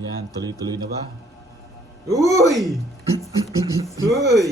Yan, tuloy-tuloy na ba? Uy! Uy!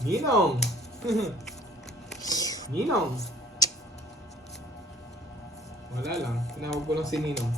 Ninong! Ninong! Wala lang. Tinawag ko lang si Ninong.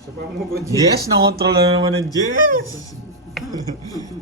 Siya pa mo ba, Jay? Yes! Nakontrol na naman ng Jess!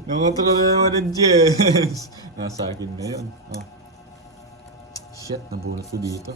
Nakontrol na naman ng Jess! Nasa akin na yun. Oh. Shit, nabulot ko dito.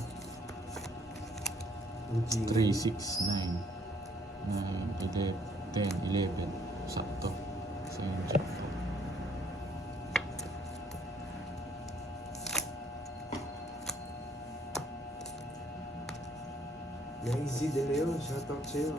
3, 6, 9, 9, 10, 11. Sakto. Sa inyo check ko. Lazy De Leon, shoutout sa'yo.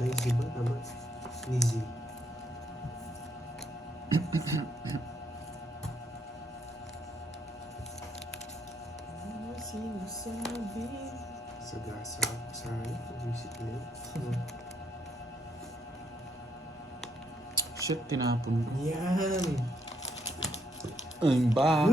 Lazy ba? Tama? Lazy. Sagasa sa akin. Visit mo yun. Shit, tinapon ko. Yan! Ay, ba?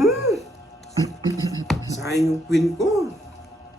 Sayang yung queen ko.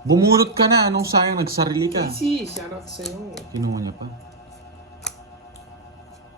Bumulot ka na. Anong sayang nagsarili ka? Easy! Shoutout sa'yo. Kinuha niya pa.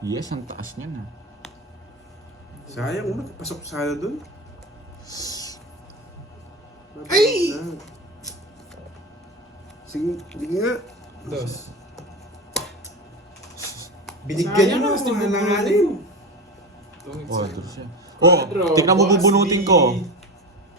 Yes, ang taas niya na. Sayang mo. Pasok sana dun. Ay! Sige, sige nga. Dos. Binigyan Sayang, mo. gusto mo Halanganin. Quadro siya. Oh, Quadro, tignan mo boss bubunutin B. ko.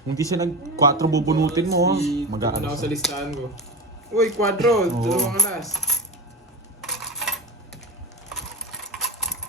Kung di siya nag-4 bubunutin mo, Mag-aano mag-aano ako sa siya. listahan ko. Uy, quadro! Oo. Dalawang alas.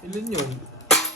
Ilan yun?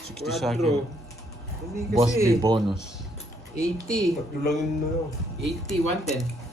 60 sa Quadro. akin. Hindi Boss B kasi. bonus. 80. Patulangin mo yun. 80, 110.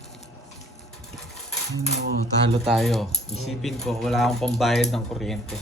No, talo tayo. Isipin ko, wala akong pambayad ng kuryente.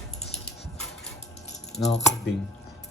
No, garding.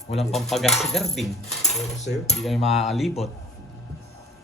Walang pampagas sa garding. Ako sa'yo. Hindi kami makakalibot.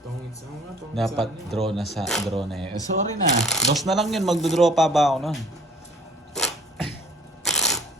Tongits ako nga, tongits Dapat sana. draw na eh. Sorry na. Loss na lang yun. Magdodraw pa ba ako nun?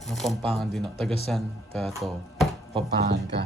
Pampangan din ako. Tagasan ka to. Pampangan ka.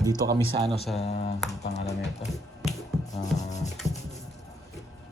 Dito kami sa ano sa ano pangalan nito.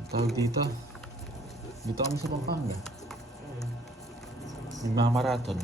Tawag dito. Dito kami sa Pampanga. Nagmamarathon.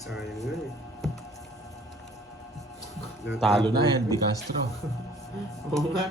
Sayang nga eh. Talo na yan, Di Castro. Oo nga,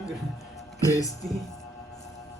Christy.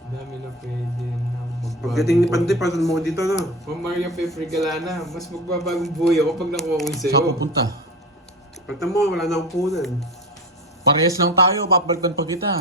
Dami na pwede na magbago. Pagdating ni Pantoy, pasan mo ko dito, no? Pang Maria Pepre Galana, mas magbabagong buhay ako pag nakuha ko yung sa'yo. Saan pupunta? Pagta mo, wala na akong punan. Parehas lang tayo, papalitan pa kita.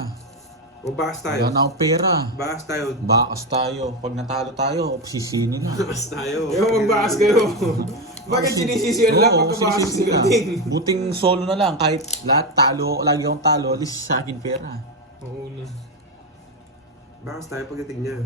O bakas Wala tayo. na akong pera. Bakas tayo. Bakas tayo. Pag natalo tayo, sisino na. Bakas tayo. Kaya magbakas kayo. Bakit sinisisiyan lang Oo, pagkabakas sinisisi sila ka. din? Buting solo na lang. Kahit lahat talo, lagi akong talo, at least sa akin pera. Oo na. Bakas tayo pagdating niya.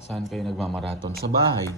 Saan kayo nagmamarathon? Sa bahay.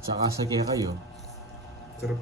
Tsaka sa kaya kayo. Sarap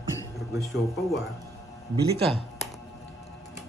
na siopaw ah. Bili ka.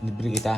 Libre kita.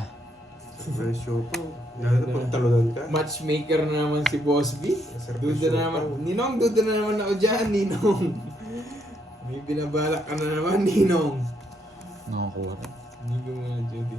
Sarap na siopaw. Lalo na pag talunan ka. Matchmaker na naman si Boss B. Sarap Duda na naman. Ninong, duda na naman ako dyan, Ninong. May binabalak ka na naman, Ninong. Nakakuha rin. Hindi ko mga Judy.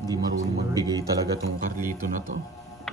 Hindi marunong magbigay talaga tong Carlito na to.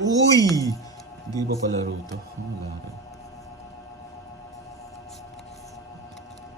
Uy! Hindi ba palaro to? Wala rin.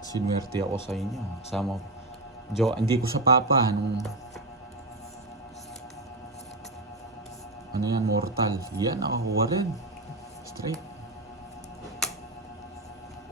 Sinuwerte ako sa inyo. Kasama ko. Hindi ko sa papa. Ano yan? Mortal. Yan, nakakuha rin. Straight.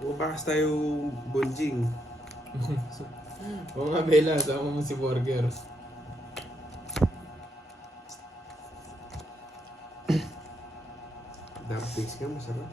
O bakas tayo bonjing. Oo nga, Bella. Sama mo si Burger. Dark face ka, masarap.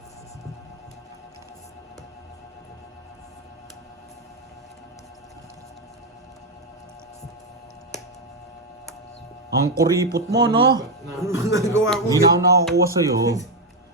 Ang kuripot mo, no? Nagawa ko. Hindi na ako nakakuha sa'yo.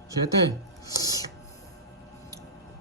Siyete.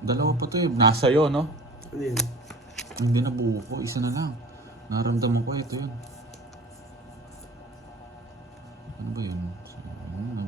Dalawa pa to eh. Nasa'yo, no? Ano yun? Hindi na buo ko. Isa na lang. Naramdaman ko ito yun. Ano ba yun?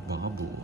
Baka buo.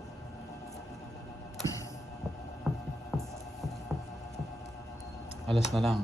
Alas na lang.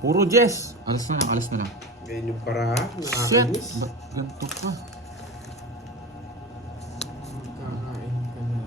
Puro Jess. Alas na lang, alas na lang. Ganyan yung paraan. Shit! Nakakainis. Ba't ganito pa? Kakain ka na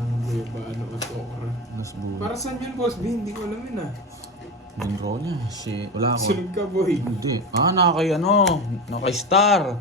ng guyabano at okra. Mas buo. Para saan yun, Boss B? Hindi ko alam yun ah. Monroe niya. Shit. Wala ako. Sunod ka, boy. Hindi. Nakay Star.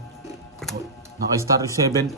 Nakay Star 7.5.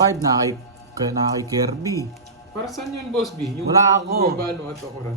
Nakay Kirby. Para saan yun, Boss B? Yung Wala ako. guyabano at okra.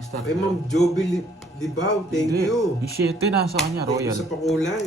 Star. Ay, Ma'am Joby Libao, thank Hindi. you. Yung 7 nasa kanya, Thank you Royal. sa pakulay.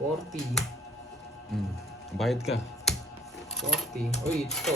40. Bayad ka. 40. Uy, ito.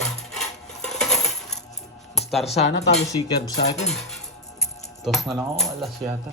Star sana, talo si Kerb sa akin. Tos na lang ako, alas yata.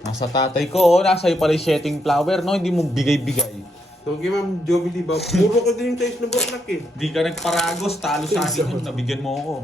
Nasa tatay ko, nasa iyo pala yung setting flower, no? Hindi mo bigay-bigay. Thank you, Ma'am Joby Libao. Puro ko din yung size na buklak eh. Di ka nagparagos, talo sa akin yun, nabigyan mo ako.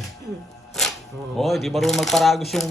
Oo. Oh, di marunong magparagos yung...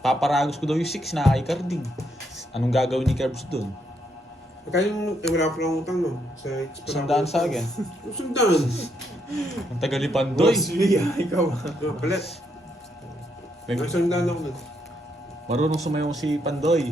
Paparagos ko daw yung 6 na kay Carding. Anong gagawin ni Kerbs doon? Kaya yung wala ko lang utang, no? Sa Sandaan sa akin. Sandaan. Ang tagal ni Pandoy. Boss B, ikaw ah. Palit. May sandaan ako nun. Marunong sumayaw si Pandoy.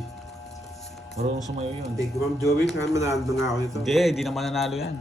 Marunong sumayaw yun. Thank you, Ma'am Joby. Saan manalo na nga ako nito? Hindi naman nanalo yan.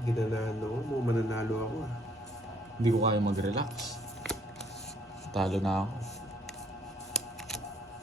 Ginanalo ako. Mo mananalo ako ah. Hindi ko kaya mag-relax. Talo na ako.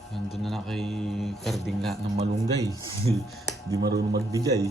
Nandun na kay Carding lahat ng malunggay. Hindi marunong magbigay.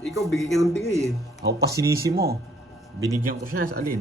Ikaw, bigay ka ng bigay eh. Ako pa sinisi mo. Binigyan ko siya sa alin.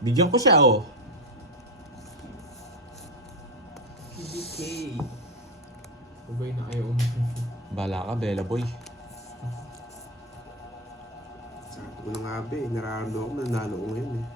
Bigyan ko siya, oh. PBK. Sabay na kayo. Bala ka, Bella Boy. Sabi ko na nga ba eh. Nararando ako, nanalo ko ngayon eh.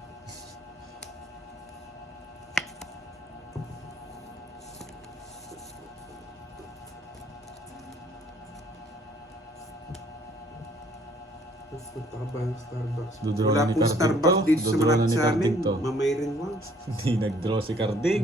Punta ka ba ng Starbucks? Dudraw Wala ni pong Carding Starbucks to. dito sa Dudraw malapit ni sa amin. Carding to. Mamayrin Wangs. Hindi nag-draw si Carding.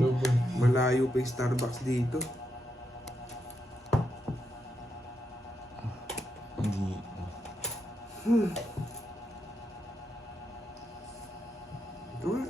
Malayo pa yung Starbucks dito. Hindi. Ito nga.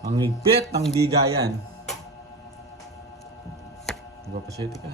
Ang higpit ng bigayan. Magpapasyete ka.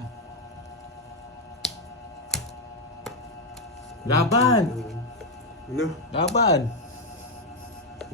Laban! Ano? Laban!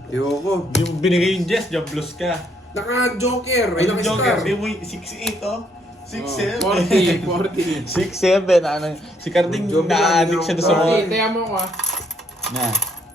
Ayoko. Hindi mo binigay yung Jess, jablos ka. Naka-joker! Ay, Yung naka-star! Joker, di mo 6'8", oh. 6'7". 40. 6'7", ano. Si Carding Joker, na-addict siya doon sa mga... 40. Taya mo ko ah.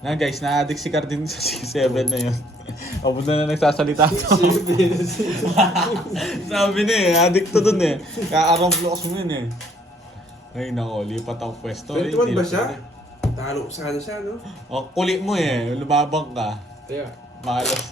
Na guys, na-addict si Carding sa 6'7 na yun. Abot na nagsasalita to. Sabi na eh, addict to dun eh. Ka-arong blocks mo yun eh. Ay nako, lipat ako pwesto. 21 ba Hindi siya? lang. Talo ko sana siya, no? O, kulit mo eh, lumabang ka. Taya. Malas.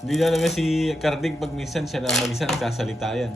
Hindi na naman si Carding pag minsan siya na mag-isa nagsasalita yan.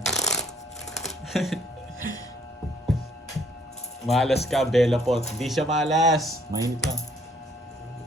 Malas ka, Bella Pot. Hindi siya malas. Mainit lang.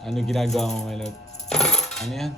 Ano ginagawa mo, Melot? Ano yan?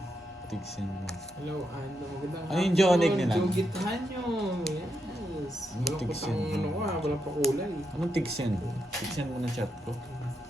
Tigsin mo. Hello, ano, magandang Ano yung Jonig nila? Jogitahan nyo. Yes. Ano Walang tigsin putang mo? ano ko ah, walang pakulay. Anong tigsin? Tigsin mo ng chat ko.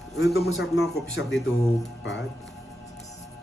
Ano ito masarap na coffee shop dito, Pad?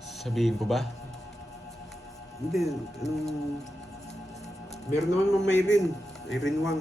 Sabihin ko ba? Hindi, anong... Meron naman mamayrin. Irene Wang.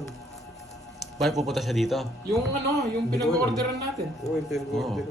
Bakit pupunta siya dito? Yung ano, yung Hindi ko pinag-orderan natin. Oo, yung pen-order.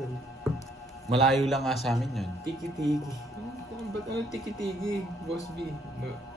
Malayo lang nga sa amin yun. Tiki-tiki. Ba't ano tiki-tiki, Boss B?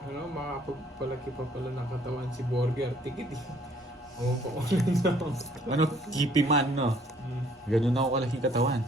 Ano, makapagpalaki pa pala ng katawan si Burger. Tiki-tiki. Oo, pakulay na ako. Ano, kipi man, no? Ganun ako kalaking katawan.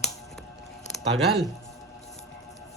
Tagal!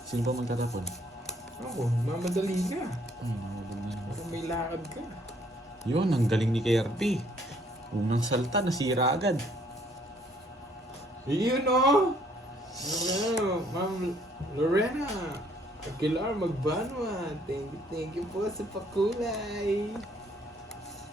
Sino ba magtatapon? Ako, mamadali ka. Hmm, Parang may lakad ka. yun, ang galing ni KRP. Unang salta, nasira agad. Yun o! Ano, Ma'am Lorena Aguilar Magbanwa. Thank you po sa pakulay.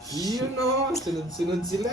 Yun o! Sunod-sunod sila.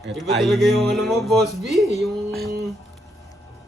At Iba talaga yung ano mo, Boss B. Yung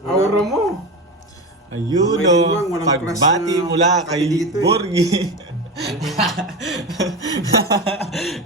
aura mo. Ayun May o, limang, walang pagbati crush na mula kape kay dito eh. Borgi.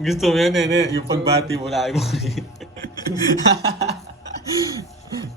Gusto mo yun, Nene? Yung pagbati mo na mo.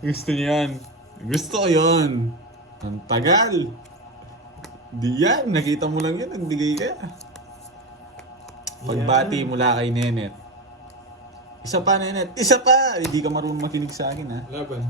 Gusto niyo yan. Gusto ko yun. Ang tagal. Di yan. Nakita mo lang yan. Nagbigay ka. Pagbati mula kay Nenet. Isa pa, Nenet. Isa pa! Hindi ka marunong makinig sa akin, ha? Laban.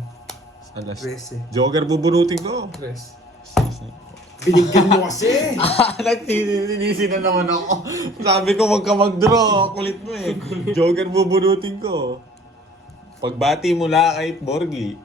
Alas. 13. Joker, bubunutin ko. Tres. Binigyan mo kasi! Nagsinisi na naman ako. Sabi ko, wag ka mag-draw. Kulit mo eh. Joker, bubunutin ko. Pagbati mula kay Borgie.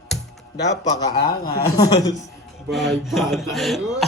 Napakaangas. Bye, bata.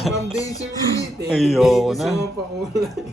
Ma'am Daisy ulit eh. Ayoko na. Gusto mo pa kulay.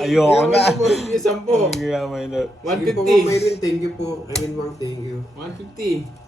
Ayoko na. Kaya mo si 10. Kaya may na. Sige po, 150. Ma'am Irene. Thank you po. Irene, Ma'am, thank you. 150.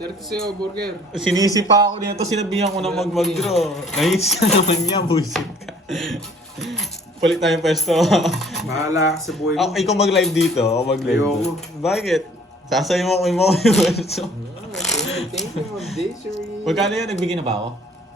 30 sa'yo, burger. Sinisi pa ako nito. Sinabihan ko na mag-draw. Nahis na naman niya. Bullshit ka. Palit tayong pwesto. Bahala ka sa buhay mo. Ikaw mag-live dito. Ako mag-live Ayoko. dito. Bakit? Sasay mo yung pwesto. Thank you, Ma'am Daisy. Magkano yun? Nagbigay na ba ako?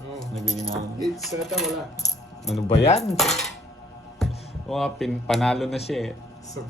Oh. Nagbigay na ako. It's ata wala. Ano ba yan? O nga, panalo na siya eh. So,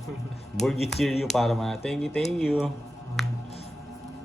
Borgie cheer you para man. Thank you, thank you.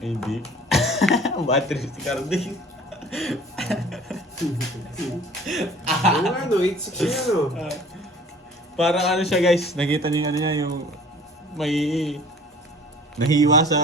Ay, hindi. Battery si Cardi. Ano nga, no? 8-6 yun, no? Parang ano siya guys, nakita niyo yung ano niya, yung may nahiwa sa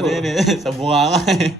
ano yan eh, sa bunga nga eh.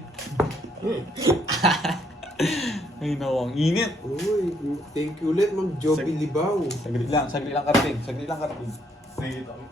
Ay naku, ang init. Uy, thank you ulit, Ma'am Joby Libaw. Saglit lang karating, Nakikita ko.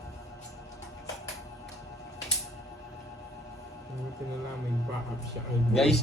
buti na lang may backup siya kay Guys,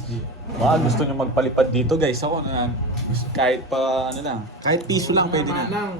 baka gusto niyo magpalipad dito guys, ako na kahit pa ano lang, kahit piso lang pwede na. Manang.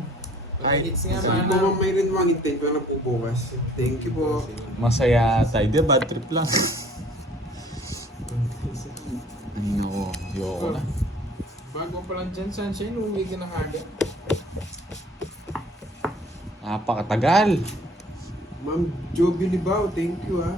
Ay, It's nga Sabi po, manang. Ma'am Irene, Ma'am, hintay ko na po bukas. Thank you po. Masaya tayo, di bad trip lang. Ay naku, ayoko na. Bago pa lang dyan, Sunshine, uwi ka na agad. Napakatagal. Ma'am Joby Libaw, thank you, ha.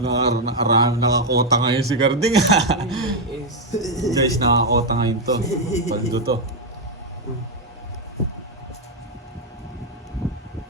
Nakakota ngayon si Garding ha. Is Guys, nakakota ngayon to. Paldo to.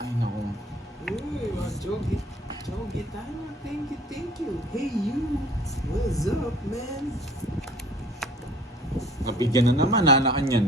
Ay naku. uy, mga jogi. Jogi tayo. Thank you. Hey you. What's up, man? Nabigyan na naman, nanakan yan.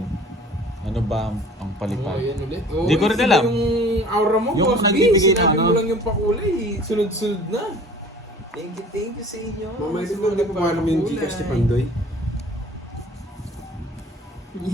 Ano ba ang palipad? Oh, yan ulit. Di ko rin alam. Yung aura mo, Yung Boss B. nagbibigay ng Sinabi ano. mo lang yung pakulay. Sunod-sunod na. Thank you sa inyo. Ma'am Sa Irene, mga hindi po ba alam yung nagpapakulay. Gcash ni Pandoy?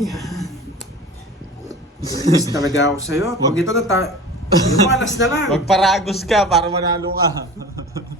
Yan. Inis talaga ako sa'yo. Pag ito na lumalas na lang. Magparagos ka para manalo ka.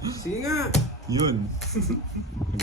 Sige nga. Yun.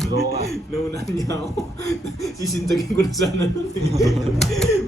Nag-draw ka. Naunahan niya ako. Sisintagin ko na sana nun eh.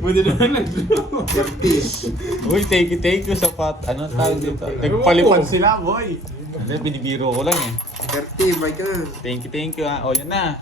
Buti na lang nag-draw. Kertis. Uy, thank you sa ano tawag dito. Nagpalipad sila, boy. Ano, binibiro ko lang eh. Kertis, bye ka na. Thank you ha. O, yan na.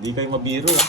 Hindi kayo mabiro ha.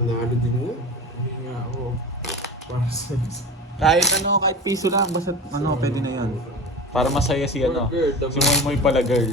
Nanalo din nga. Hindi nga ako. Para sa... Kahit ano, kahit piso lang, basta ano, pwede na yan. Para masaya si ano, si Moy pala girl.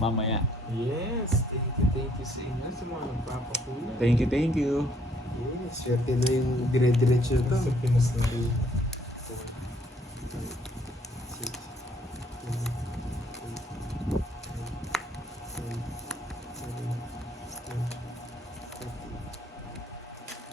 Mamaya. Yes. Thank you sa inyo. Sa mga nagpapakulay. Thank you. Yes, swerte na yung dire-diretso na to. Sa Pinas na rin.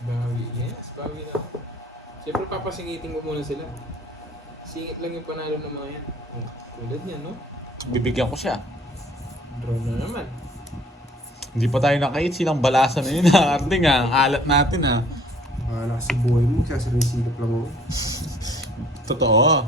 Bawi. Yes, bawi na ako. Siyempre papasingitin ko muna sila. Singit lang yung panalo ng mga yan. Oh, tulad niya, no? Bibigyan ko siya. Draw na naman. Hindi pa tayo nakait, silang balasa na yun ha. Arting ha, ang alat natin ha. Wala sa buhay mo, sasabihin silap lang ako. Totoo.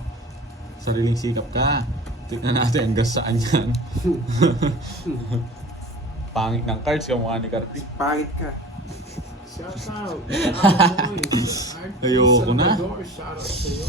Sariling sikap ka. Tignan natin hanggang saan yan. Pangit ng cards, kamukha ni Cardi. Pangit ka. Shout out! Boys! Ayoko na. Salvador, shout out sa iyo.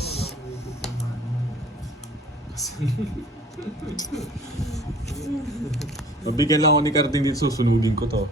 Mabigyan lang ako ni Carding dito, susunugin ko to.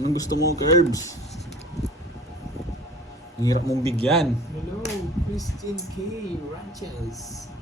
Anong gusto mo, Curbs? Ang hirap mong bigyan. Hello, Christine K. Ranches.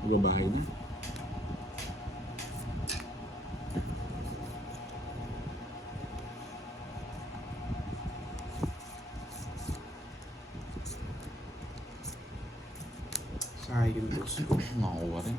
Babae na. yung dos ko. Nakuha rin.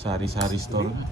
Sari-sari store na.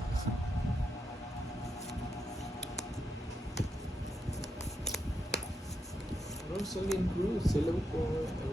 Rosalind Cruz, hello po.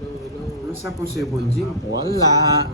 Hello. Nasa po si Bonjing? Wala.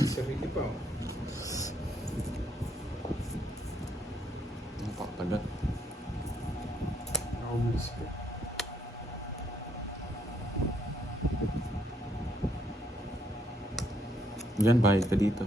Sarili pa oh. Napakatagal. Ako miss ko. Yan, bayad ka dito.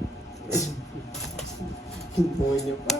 Buhay niyo pa.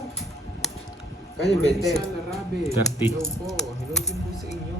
Kanya 20. Rizal Arabe. 30. Hello po. Hello din po sa inyo.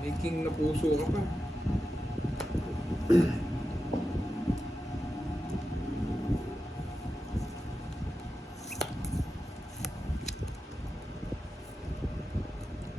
Making na puso ka pa.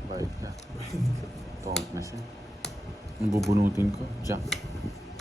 Bayad ka. Tawag na siya. Ang bubunutin ko. Jack.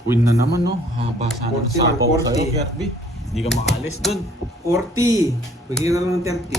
Win na naman, no? Haba sana ng 40 sapaw or sa'yo, 40. Kirby. Hindi ka makalis dun. 40! Bigyan na lang ng 30.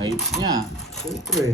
Hits niya. Siyempre.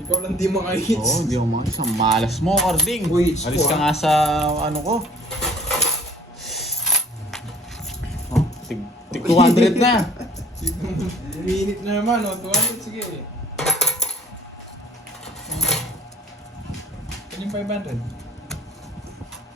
Ikaw lang di makahits. Oo, hindi ako makalis. Ang malas mo, Carding. Uy, hits Alis ko, ka ah. nga sa ano ko. Oh, tig 200 na. Minute na naman, oh. 200, sige. Ano yung 500?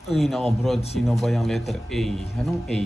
Ay, nako bro. Sino ba yung letter A? Anong A?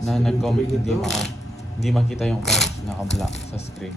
Na nag-comment, hindi makita yung cards, naka-block sa screen.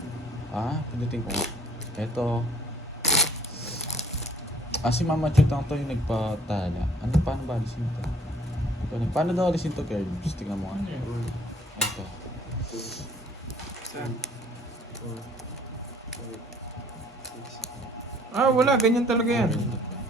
Ah, pindutin ko. Eto. Si Mama Chutang to yung nagpatala. Ano, paano ba alisin to? Paano daw alisin to, Kerb? Tingnan mo nga. Ano yun? Eto. Saan? Wala. Ganyan talaga yan.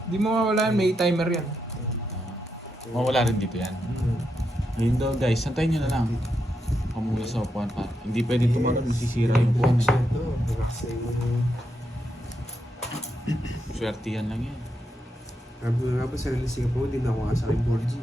Di mo mawala yan. May timer yan. Mawala rin dito yan. Yun daw guys, santayin nyo na lang. Pamula sa upuan pa. Hindi pwede tumagal, masisira yung upuan. Swerte yan lang yan. Sabi ko nga ba sa release ko, hindi na ako sa aking board G.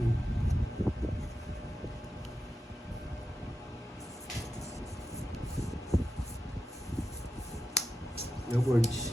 No board G.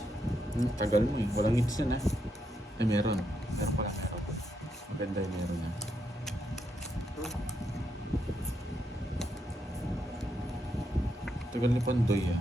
Tagal mo eh. Walang hits yan eh. Meron. Meron pala, meron. Maganda yung meron yan. Tagal ni Pandoy ah.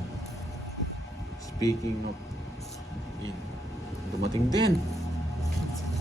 Speaking of dumating din.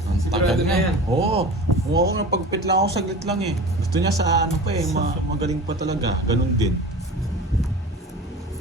Ang tagal Sigurado na na. yan. Oo. Oo, napagpit lang ako saglit lang eh. Gusto niya sa ano pa eh, magaling pa talaga. Ganun din.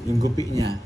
Yung gupi niya.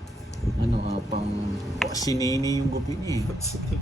Pang sinini yung gupi niya eh.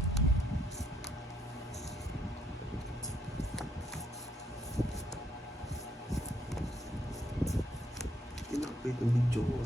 Pinakapit ang video ko.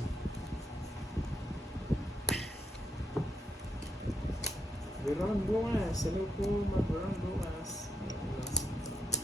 Veron Bukas. Hello po, Veron Bukas.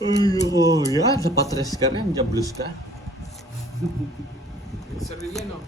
Ay, yan. Sa patres ka rin. Diablos ka. Sarili yan, oh.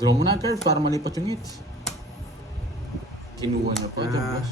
Draw mo na, Kerb, para malipat yung hits. Kinuha na pa, Diablos.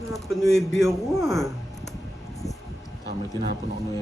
Napanuebi ako ah. Tama, tinapon ako 9.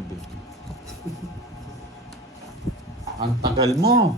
Ang tagal mo!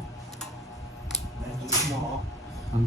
Ang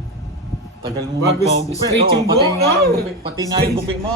tagal mo Bago magpagupi. straight yung pati buhok, nga ah. yung gupi- Pati nga yung gupi mo.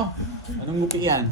Anong gupi yan?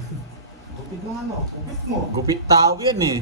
Gupit mo ano? Gupit mo. Gupit tao yan eh.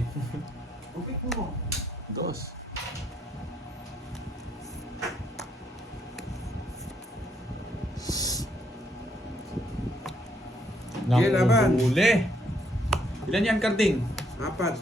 Gupit mo. Dos. Sige, laban. Nanguhuli. Ilan yan, Karding? 4.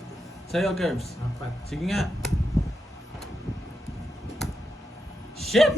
Sa'yo, Kerbs. 4. Sige nga. Shit!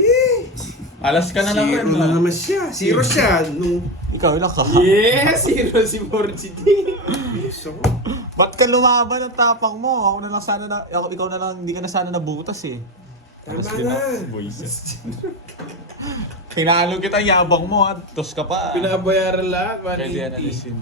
Alas ka na Zero naman. na no? naman siya. Zero siya. Nung Ikaw, ilan ka? Yes! Hero si Borgi D. gusto ko. Ba't ka lumaban ang tapang mo? Ako na lang sana na, ikaw na lang, hindi ka na sana nabutas eh. Tama Tapos na. Boys. Kinalo kita, yabang mo ha. Tos ka pa. Pinabayaran lahat. Pwede yan 180. alisin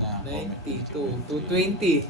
na 92. 220.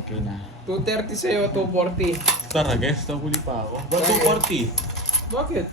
Okay na. 230 sa'yo, 240. Tara guys, nahuli pa ako. Ba't 240? Bakit?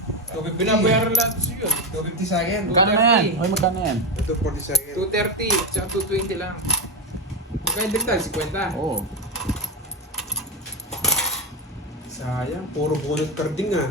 Pinabayaran lahat sa'yo. 250 sa akin. Magkano na yan? Ay, magkano yan? 240 sa akin. 230, tsaka 220 lang. Kaya dagdag, 50. Oo. Sayang, puro bunot karding ah.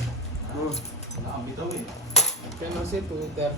Oh. Wala kang bitaw eh. Kaya kasi 230.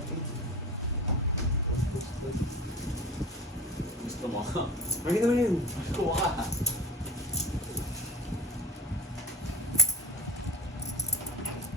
Gusto mo? Lagi na lang yun. Kuha ka.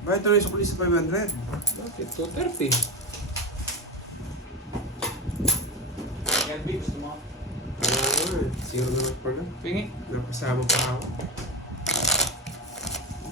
Bakit tuloy sa pulis sa 500? Bakit? 230. Kirby, gusto mo? Zero naman pala. Pingi. Napasama pa ako.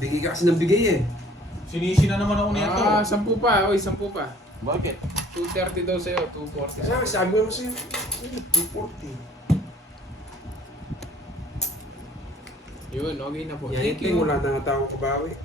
Bigay ka kasi ng bigay eh. Sinisi na naman ako nito. 10 pa. Oy, 10 pa. Bakit? 230 daw sa'yo, 240. Sabi mo sa'yo. 240. Yun, okay na po. Yan Thank yung you. wala na nga tao kabawi.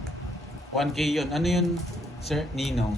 1K yun. Ano yun, Sir Ninong?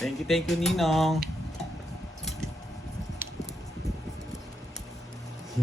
Thank you, Ninong.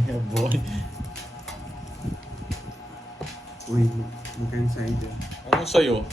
Yeah, boy. Uy, magkain sa idea. Ano sa'yo?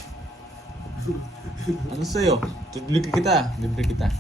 Ano sa'yo? Libre kita.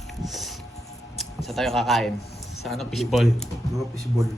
Sa tayo kakain? Sa ano, fishball? Mga fishball.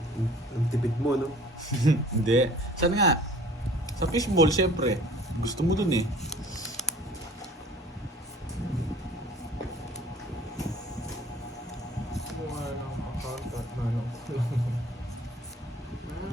Ang tipid mo, no? Hindi. Saan nga? Sa fishball, syempre. Gusto mo dun eh. Mukha lang account at manong kulang.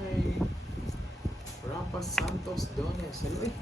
Ay. Rapas Santos Dones. Hello eh.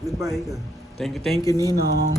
Nagbahay ka. Thank you, Ninong.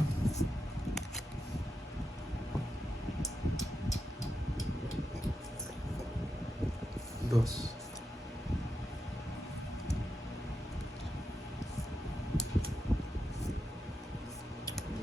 Dos.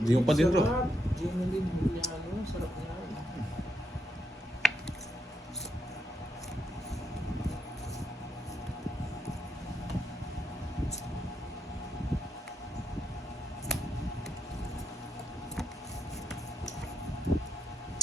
Hindi mo pa din bro. Sarap. Yun na din. Ano, sarap niya.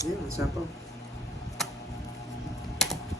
Ayun, sapaw.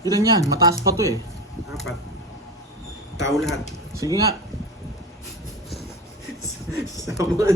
Ilan yan? Mataas pa to eh. 4. Tao lahat. Sige nga.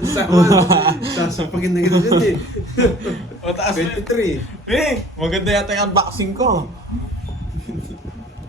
Saman. Sasapagin na kita dyan eh. Mataas pa 23. Maganda yata yung unboxing ko.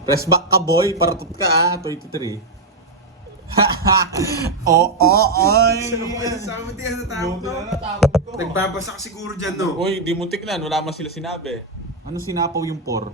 Press back ka boy, paratot ka ah, 23. Oy! Sino ko yan sa amin din sa tao Buti to? na natapos ko. Nagbabasa ka siguro dyan, no? Uy, di muntik na, wala man sila sinabi. Ano sinapaw yung por?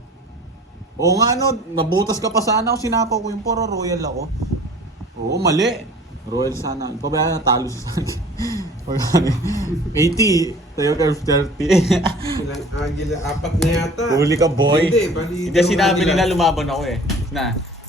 Oo nga ano, nabutas ka pa sana ako, sinapaw ko yung por, o royal ako. Oo, mali. Royal sana. Pabayaan na talo si Sanji. 80. Tayo ka 30. Ilang agila, 4 na yata. Huli ka boy. Hindi, bali. Hindi, sinabi nila lumaban ako eh.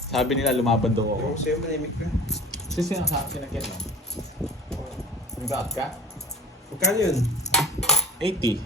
Sabi nila lumaban daw ako. Oo, sa'yo manimik ka. Kasi sinakyan mo. Nag-out ka? Magkano yun? 80.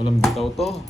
Walang bitaw to.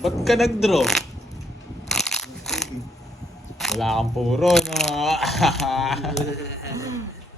Ba't ka nag-draw? Wala kang puro, no?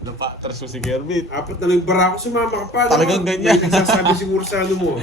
Napatras mo si Gerbit. 4 na nagbara ako, sumama ka pa. no? Talagang ganyan. May nagsasabi siguro sa ano mo.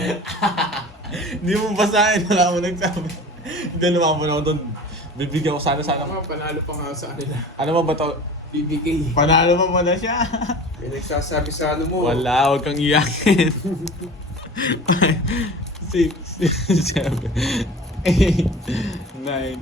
Hindi mo basahin, wala mo nagsabi. Hindi, lumabon ako doon. Bibigyan ko sana. Ano, panalo pa nga sa kanila. Ano ba to? BBK. Panalo pa na siya. May nagsasabi sa ano mo. Wala, huwag kang iyakin. 6, 7, 8, 9,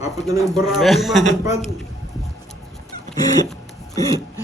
4 na nagbara ako, lumaban.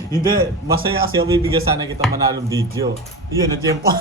Hindi, masaya kasi ako bibigyan sana kita manalong video. Yun, na-tempo.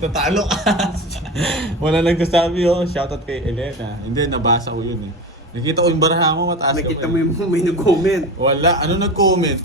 Tatalo ka. Wala nagsasabi oh, shoutout kay Elena. Hindi, nabasa ko yun eh. Nakita ko yung baraha mo, mataas ka Nakita pa mo eh. yung may nag-comment. Wala, ano nag-comment?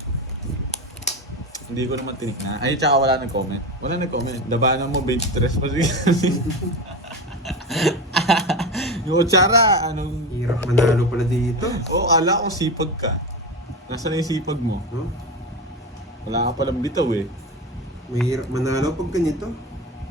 Hindi ko naman tinignan. Ay, tsaka wala nag-comment. Wala nag-comment. Labanan mo, 23 pa siya. Yung kutsara, anong... Hirap manalo pala dito. Oo, ala ko sipag ka. Nasaan na yung sipag mo? No? Wala ka palang bitaw eh. Mahirap manalo pag ganito.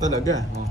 Talaga. Oh.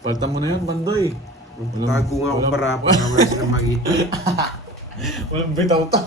Paltan mo na yun, Bandoy. Tago nga ako para wala silang makita. Walang bitaw to.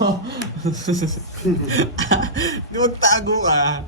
Di magtago ka.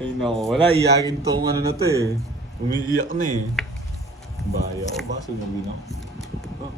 Ay nako, wala iyakin tong ano na to eh. Umiiyak na eh. Baya ko ba? Sumabi na. Oh.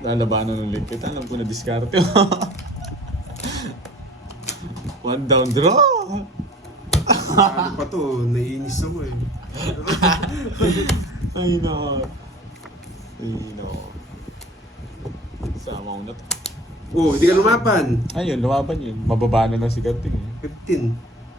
Lalabanan ulit kita. Alam ko na diskarte. One down draw. Ano pa to? Naiinis ako eh. Ay no. Ay no. Sama ko na to. Oh, hindi ka lumapan. Ayun, lumaban yun. Mababa na ng sikat eh. 15.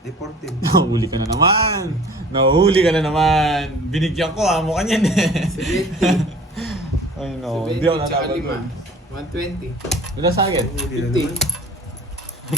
Ay, 14. Nahuli ka na naman. Nahuli ka na naman. Binigyan ko, amo ka niyan eh. 70. Ay no. 70 Hindi ako tsaka natagal. 5. 120. Wala sa akin. Huli na 50. naman.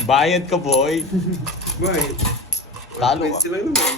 Bayad ka boy. Boy. Talo 120 lang naman.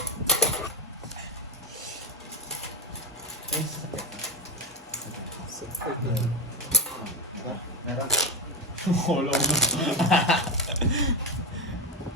Wala na.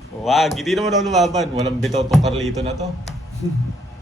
Wag, hindi naman ako lumaban. Walang bitaw tong Carlito na to.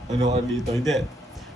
Ano Carlito? Hindi.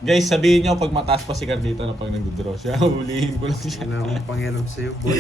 Guys, sabihin nyo pag mataas pa si Carlito na pag nag-draw siya, hulihin ko lang siya. Wala akong pangialam sa'yo, boy.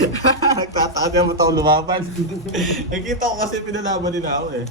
Nagtataas naman ako lumaban. Nakita ko kasi pinalaban din ako eh.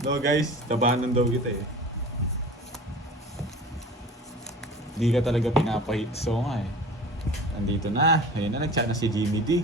No guys, tabanan daw kita eh. Hindi ka talaga pinapahit so nga eh. Nandito na. Ayun na, nag-chat na si Jimmy D.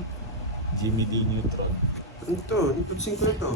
Jimmy D Neutron. Ano to? Iputsin ko na to.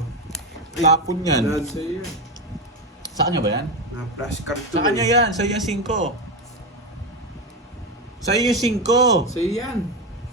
Tapon yan. Na, Sa'yo yun. Sa kanya ba yan? na flash card to. Sa kanya yan. Sa iyo 5. Sa iyo 5. Sa'yo yan.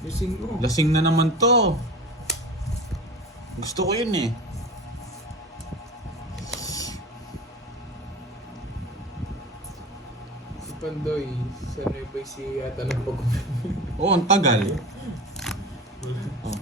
Yung 5. Lasing na naman to. Gusto ko yun eh. Si Pandoy. Sanay ba si yata ng pag Oo, ang tagal. Oh.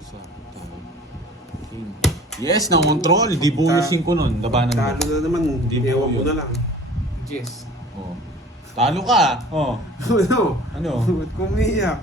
So, yes, na-control. Di buo yung 5 nun. Labanan mo. Talo na naman. Hindi mo Inewan ko yun. na lang. Yes. Oh. Talo ka. Oh. Ano? Ano? Ba't kumiyak?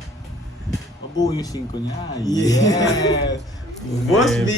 Mabuo yung 5 niya. Yes. Yes! Boss B!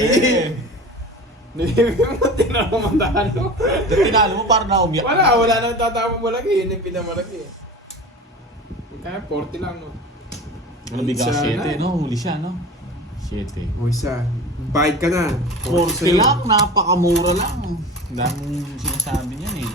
Nilibig mo, tinalo mo talo. Tinalo mo para na umiyak. Wala nang tatama malaki. Yun yung pinamalaki. Kaya 40 lang, no? Ano bigas? Isa 7, na. no? Huli siya, no? 7. O isa. Bayad ka na. 40 lang, napakamura lang. Ang daming sinasabi niyan eh.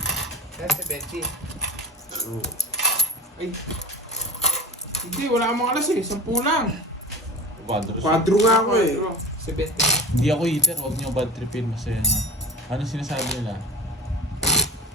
Kaya 70. Oh. Ay. Hindi, wala kang mga alas eh. 10 lang. Quadros. 4 nga ako eh. 70. Hindi ako eater, huwag niyo bad tripin, masaya na. Ano sinasabi nila?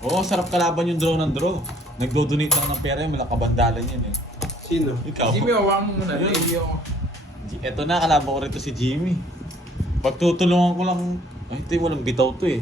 Oo, sarap kalaban yung draw ng draw. Nagdo-donate lang ng pera yung malaki kabandalan yan eh. Sino? Ikaw. Jimmy, hawakan mo muna. Yun. Hindi ako. Eto na, kalaban ko rito si Jimmy. Pagtutulungan ko lang, ay ito yung walang bitaw to eh.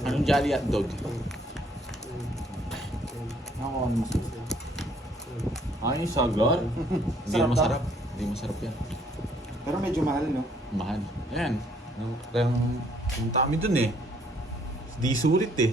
Anong Jolly Hotdog? Ako, ano masarap? Ay, sagar. Hindi Sarap masarap. Hindi masarap yan. Pero medyo mahal, no? Mahal. Ayan. Punta kami dun eh. Di sulit eh.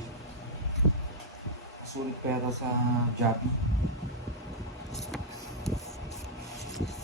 Sulit pera sa Jollibee.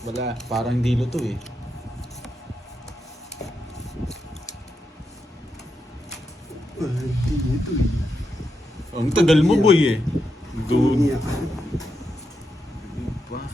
Wala, parang hindi luto eh. Hindi ito eh. Ang tagal mo boy eh. Dude. Umiyak.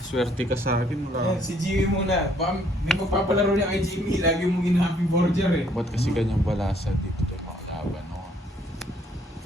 Swerte ka sa akin. Wala. Si Jimmy muna. Baka may magpapalaro niya kay Jimmy. Lagi mong in-happy border eh. Ba't kasi ganyang balasa dito tayo makalaban no?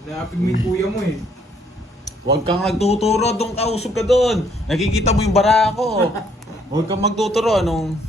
In-happy mo yung kuya mo eh. Huwag kang nagtuturo, doon ka, usog ka doon. Nakikita mo yung bara ko. Huwag kang magtuturo, anong...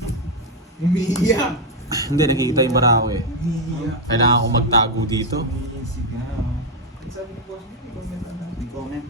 Umiiyak. Hindi, nakikita yung bara ko eh. Umiiyak. Kailangan ko magtago dito. Ang sabi ni Boss, hindi ko na. Hindi comment.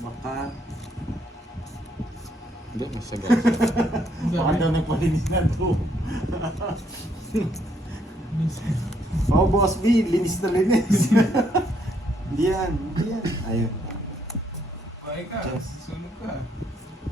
Baka, Hindi, masagal. baka daw nagpalinis na to. Oh, Boss B, linis na linis. Hindi yan, hindi yan. Ayun. Bakit ka? Yes. Sunog ka.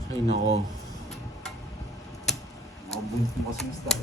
Ay nako. Nakabunot mo kasi yung star.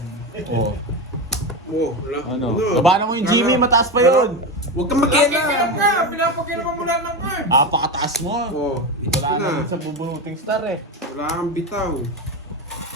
Oh. Oh, wala. Ano? Labanan mo yung Jimmy, mataas pa yun. Huwag kang Pakialam makialam. ka! Pinapakialam mo mula ng cards! Apakataas mo. Oh, ito Wala na. naman sa bubunuting star eh. Wala kang bitaw.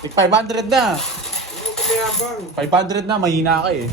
Tig 500 na. Huwag kumayabang. 500 na, mahina ka eh.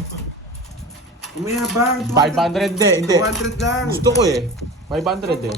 Kumayabang. 500 hindi. 200 lang. Gusto ko eh. 500 eh.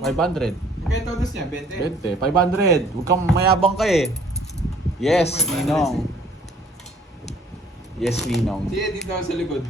500. Magkaya todos niya, 20. 20, 500. Huwag kang mayabang ka eh. Yes, Ninong. Yes, Ninong. Sige, dito ako sa likod.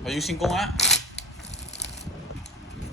Ayusin ko nga.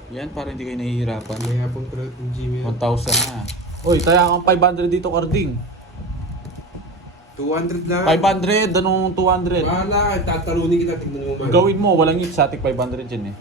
Yan, para hindi kayo nahihirapan. May hapong crowd ng Jimmy. 1,000 na. Uy, taya kang 500 dito, Carding. 200 lang. 500, anong 200? Bahala ka, tatalunin kita, tignan mo man. Gawin mo, walang hit sa ating 500 yan eh.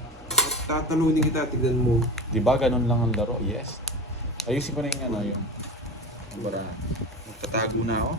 Tatalunin kita, tignan mo. Diba, ganun lang ang laro? Yes. Ayusin ko na yung ano, yung... Para magtatago na ako.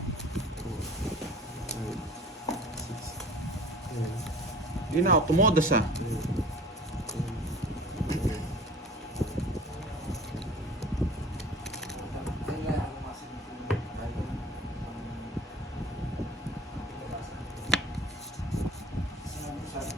Hindi na ako, tumodas ah.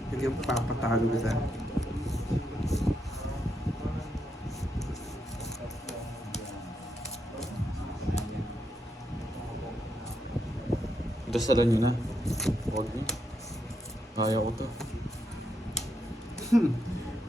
Bigyan papatalo kita. Dasalan nyo na. Huwag niyo. Kaya ko to.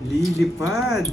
Lilipad.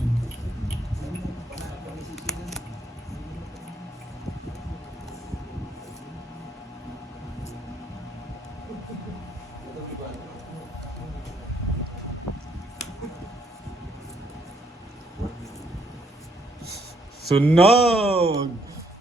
Sunog!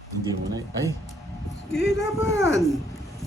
Hindi mo na ay. Sige, laban.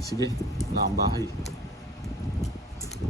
Sige, wala kang bahay.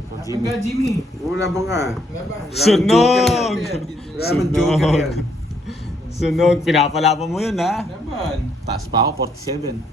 Pag Hapon ka, Jimmy. Wala bang ka? Nga ba? Sunog! Wala bang joker yan? Sunog! Pinapalaban mo yun ha? Laban. Taas pa ako, 47.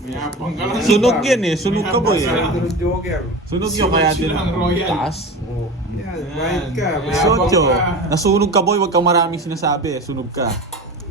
May hapon ka lang. Sunog yan eh, sunog ka boy. Wala bang joker? Sunog yun kaya din. Silang royal. Taas. Oh, yan, bayad ka. May May habang Sotyo. ka. Nasunog ka boy, wag kang maraming sinasabi. Sunog ka.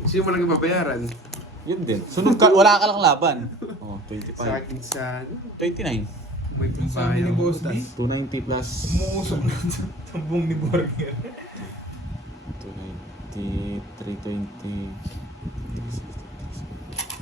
Sino mo lang babayaran? Yun din. Sunog ka, wala ka lang laban. Oh, Sa 25. akin sa... 29. May Sabi ni pambayang Boss B, 290 plus umuusok na ito. Tambong ni Borger. 290, 320,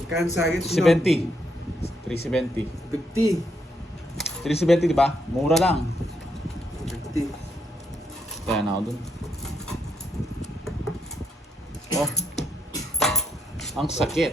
Magkano sa akin? 370. 370. 50. 370 di ba? Mura lang. 50. Kaya na ako dun. Oh. Ang sakit.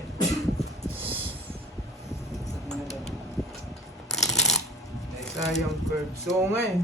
Sayang curve. So nga eh.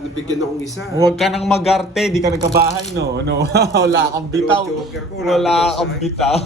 Nabigyan akong isa. Huwag ka nang magarte, di ka nagkabahay no. No, wala kang bitaw. Wala kang bitaw.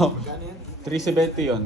370 yon.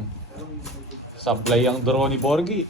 Sablay ang draw ni Borgie.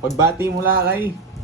Pagbati mo lang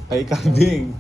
kay Carding.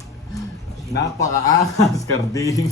Napakaangas, Carding.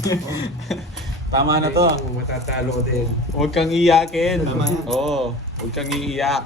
Tama na to. Matatalo ko din. Huwag kang iyakin. Tama yan. Oo, huwag kang iiyak.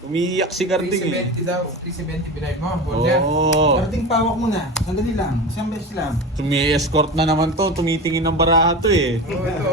Umiiyak si Carding eh. 370 daw. 370 binay mo. Borger. Oo. Carding, pawak mo na. Sandali lang. Isang beses lang. Tumi-escort na naman to. Tumitingin ng baraha to eh. Oh, ito.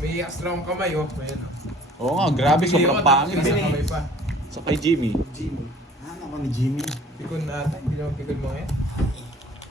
May extra akong kamay oh. Ayan oh. Oo nga, grabe. Sobrang pangit Nasa eh. kamay pa. Sa kay Jimmy. Jimmy. Ano ko ni Jimmy? Pikon na ata. Hindi naman pikon mo ngayon.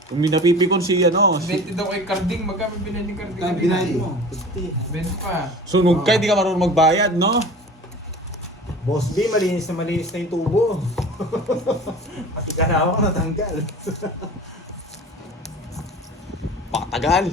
Kung napipikon si ano, 20 daw kay Carding. Magkano binay ni Carding? Kaya binahin mo. 50. 20 pa. sunog ka, di ka marunong magbayad, no? Boss B, malinis na yung tubo. Pati kalawang natanggal. Patagal.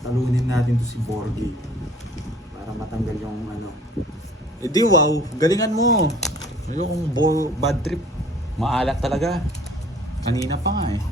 Talunin natin to si Borgie. Para matanggal yung ano. Eh di wow, galingan mo. Yung bad trip. Maalat talaga. Kanina pa nga eh.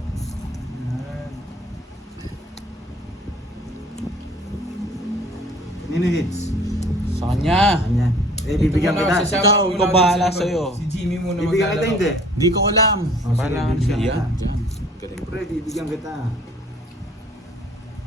Nino hits. Sa kanya. Kanya. Eh, bibigyan Ito muna, kita. sa shoutout Ikaw, muna ikaw dun bahala sa likod. sa'yo. Si Jimmy muna Bibigyan kita maglalaro. hindi. Di ko alam. Oh, sige, Parang bibigyan siya. kita. Diyan. Galing. Pre, bibigyan kita.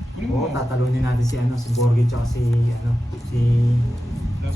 Ano mo? Oo, tatalunin natin si ano, si Borgie tsaka si ano, si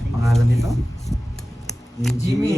pangalan nito? Yung Jimmy.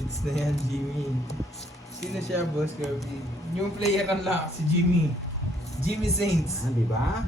It's na yan, Jimmy. Sino siya, boss? Gabi. Yung player ng lock, si Jimmy. Jimmy Saints. Ah, di ba?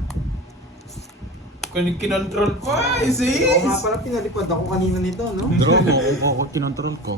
Kung kinontrol pa, Oo nga Saints! pala, pinalipad ako kanina nito, no? Draw mo, ako kinontrol ko.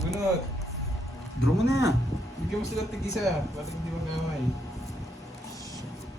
Ano, Draw mo na. bigyan mo sila tig-isa para hindi mag-away.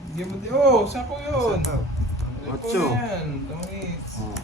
Bigyan mo din. Oh, sako yun! Ocho. Yan, tongits. Oh.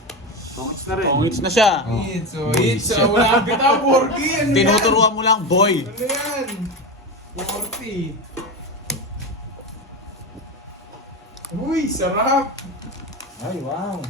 Tongits na rin. Pongits na siya. Hits, oh, Uy, hits. siya. Oh, wala kang bitaw, Borgie! Ano yan? Tinuturuan mo lang, boy. Ano yan? 40. Uy! Uy, sarap! Ay, wow.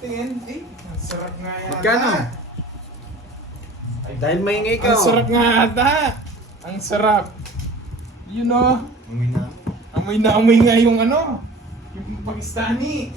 Tingin, ang sarap nga yata. Magkano? Dahil maingay ka. Ang sarap nga yata. Ang sarap. You know, Amoy na. amoy nga yung ano, yung Pakistani.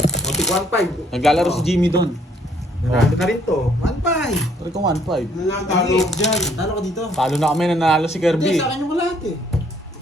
Matik 1.5. Naglalaro si Jimmy doon. Narami ka rin to. 1.5. Sabi ko 1.5. Nanatalo ko dyan. Talo ka dito. Talo na kami, nanalo si Hindi, Kirby. sa akin yung lahat eh.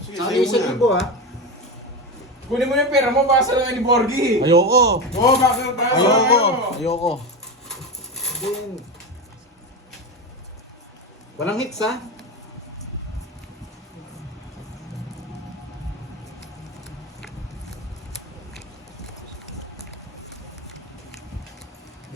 Sige, Sa sa'yo akin yung muna. 1,000 ha. Kunin mo yung pera mo, basa lang ni Borgie. Ayoko. Oo, basa tayo. Ayoko. Then, walang hits ha.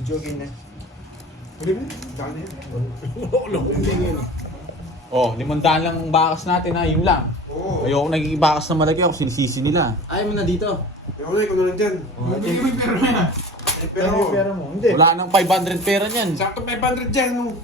Video game na. Pwede mo? Daan na yun. Oh, 500 lang ang bakas natin ha, yun lang. Oo. Ayoko nagigibakas na malaki ako, sinisisi nila. Ayaw mo na dito. Pero na, ikaw na lang dyan. Bibili mo yung pera mo yan. Pero, pera mo. Hindi. Wala nang 500 pera niyan. sakto 500 dyan. No?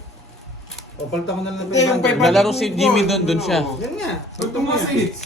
O, palta ko na lang. Hindi, yung 500 Lalaro si mo, Jimmy ano, doon siya. Yan nga. Huwag mo sa hits.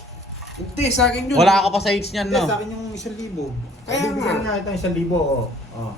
Hindi, sa akin yun. Wala ka pa sa hits niyan, Hindi, no? sa akin yung 1,000. Kaya Bibigyan nga. nga itong 1,000 o. Oh.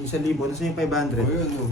1,000, nasa yung 500. O yun, no.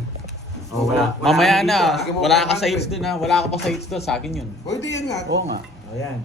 Oh, wala. Mamaya kang na, dito, ah. wala ka sa hits doon ha. Wala ka pa sa hits doon, sa akin yun. Pwede yan lahat. Oo nga. O yan.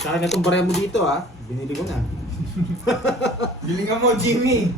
Sa akin itong barya mo dito ha. Binili ko na. Bili ka mo, Jimmy.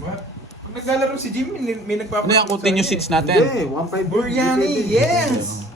What? Pag naglalaro si Jimmy, may Ano nagpapalit yung continuous hits natin? Hindi, 1,500. Biryani, yes!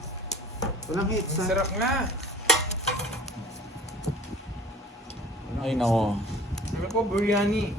Walang hits Ang ha. sarap nga. Ay nako. Sabi po, biryani.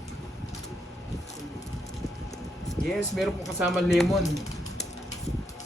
Yes, meron pong kasama lemon.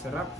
Sarap.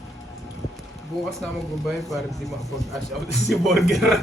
Bukas na magbabay para di makapag-ash out si Burger.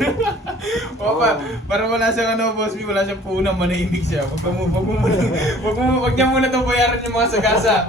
O para wala siyang ano, boss B, wala siyang punang, manahimik siya. Wag niya muna itong bayaran yung mga sagasa.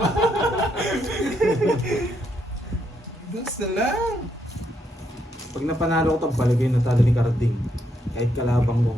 Basta lang. Pag napanalo ko ito, balik yung natalo ni Carding. Kahit kalabang ko.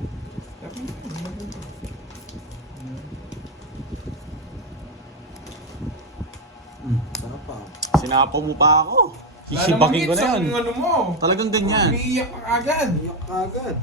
Sarap pa. Sinapo mo pa ako. Sisibakin ko na yun. Ano mo? Talagang ganyan. Umiiyak ka agad. Iyak ka agad.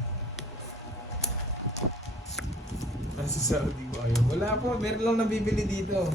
Nasa Saudi ko ayaw. Wala po, meron lang nabibili dito.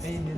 Ay, hindi.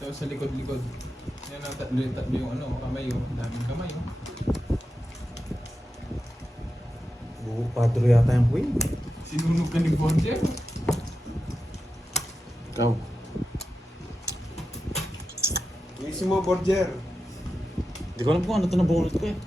Dito sa likod-likod. Yan ang tatlo yung ano, kamay yung daming kamay oh. Buo patro yata yung queen. Sinunog ka ni Borgia. Ikaw. Easy mo, Borger. Hindi ko alam kung ano ito nabunot ko eh.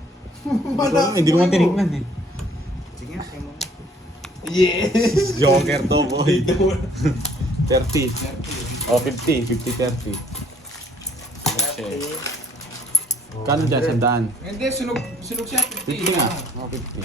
Wala. Hindi ko man tinignan eh. Sige, kaya mo. Yes! Joker to boy. 30. Oh, 50. 50-30. Okay. Kano dyan? Sandaan. Hindi, sunog siya. 50 nga. Oh, 50.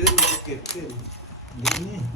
Ganun yung captain.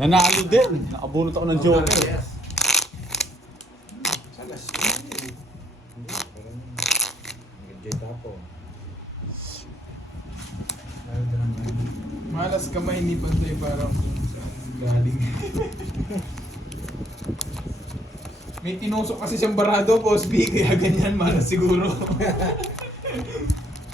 Nanalo din. Nakabunot ako ng Joker. Salas. Enjoy tapo. Malas kamay ni Bantay parang kung saan galing. May tinusok kasi siyang barado, Boss B, kaya ganyan, malas siguro.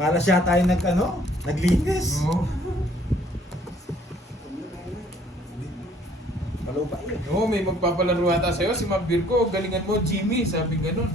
Mala siya tayo naglinis. Oo. Palaw pa yun. Oo, may magpapalaro ata sa'yo, si Mabir ko, galingan mo, Jimmy, sabi ganun.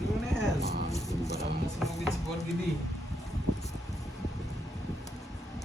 Ano na yan? Parang nasunugin si Borgili.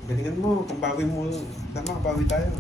Galingan mo, kambawi mo. Tama, kabawi tayo.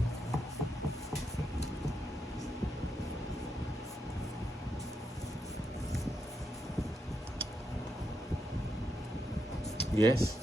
Yes.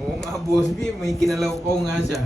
Oo nga, Boss B, may kinalaw ko nga siya.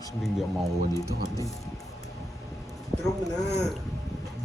Sabi hindi ako makuha dito. Kapten. Pero mo na.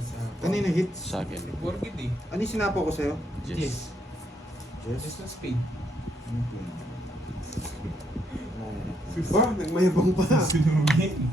Sa Kanina hits. Sa akin. Borgit eh. Ano yung sinapo ko sa'yo? Yes. Yes. Yes. Just na speed. Ba, nagmayabang pa. Sunugin.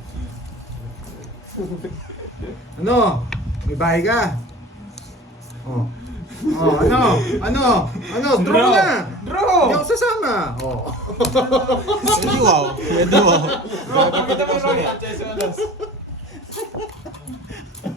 Ano? May bahay ka? Oh. Oh, ano? Ano? Ano? Draw Draw! na! Draw! Hindi ako sasama. Oh. Pwede wow. Pwede wow. Pakita mo Roy, Chess Olas.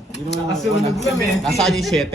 Hindi naman Nakasunod lang eh. Nasaan yung 7?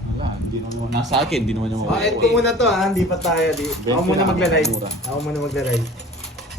Wala, hindi naman. Nasa akin, hindi naman yung Bakit ko muna to ha? Hindi pa tayo. Ako muna magla-ride. Mura. Ako muna magla-ride.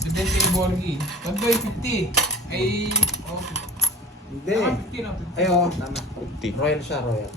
70 yung Borgi. Pagdoy 50. Ay, oh, Hindi. 50 na. Ay, oo. Tama. 50. Royal siya, royal.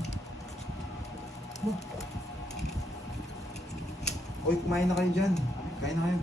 Uy, kumain na kayo dyan. Kain na kayo.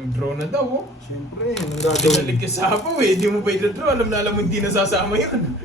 Draw na daw oh. Siyempre, anong Balik gagawin? ka sa apaw eh. Hindi mo pa ito-draw. Alam na alam mo hindi nasasama yun.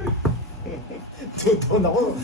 Tutuon ako.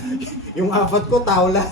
Yung apat ko, tao lahat.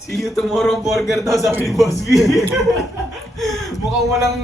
See you tomorrow burger daw sabi ni Boss B. Mukhang walang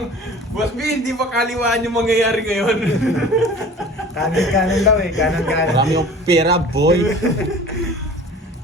Boss B, hindi pa kaliwaan yung mangyayari ngayon. Kanan-kanan daw eh. Kanan-kanan. Marami yung pera, boy.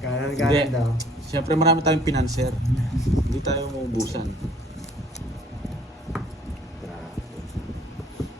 Kanan-kanan Hindi. daw. Siyempre marami tayong pinanser. Hindi tayo maubusan.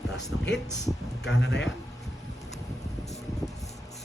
Taas ng hits. Kanan na yan.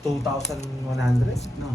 2,100? No.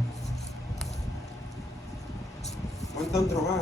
One down draw ka.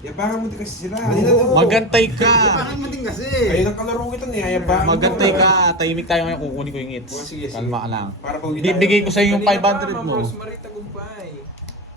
Yabangan mo din kasi sila. Oo. Hindi na to. Magantay ka! Bakit mo din kasi? Ayun ang kalaro kita niya. Yabangan mo. Magantay ka! Tahimik tayo ngayon, kukunin ko yung hits. Oh, sige, sige. Kalma ka lang. Para pag tayo. Bibigay ko sa iyo yung Kanina pa, 500 Ma'am mo. Rosemary Tagumpay.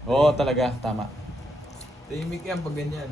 Oo, talaga. Tama. Tahimik yan pag ganyan.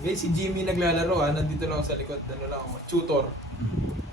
Guys, si Jimmy naglalaro ha. Nandito lang ako sa likod. Ano lang ako. Tutor.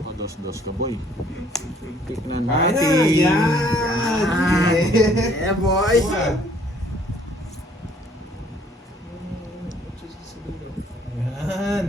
O, dos-dos ka, boy. Tignan Kaya na. natin. Yan. Yeah, boy! Yan.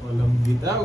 Walang bitaw.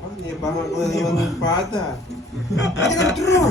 Oh, yabangan ko na naman ng pada. Hindi ka draw.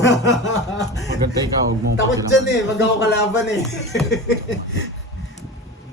Magantay ka, huwag mong Takot dyan eh. Wag ako kalaban eh.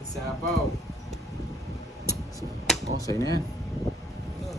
Isapaw. Oh, sa'yo na yan. Ano?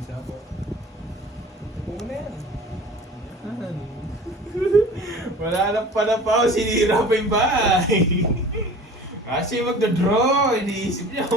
Isapaw. Huwag mo na yan. Yan. Wala na pala pa. Sinira pa yung bahay. Kasi magda-draw. Iniisip niyo.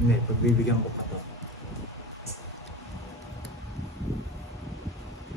Hindi, pagbibigyan ko pa to.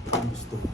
Ang gusto mo.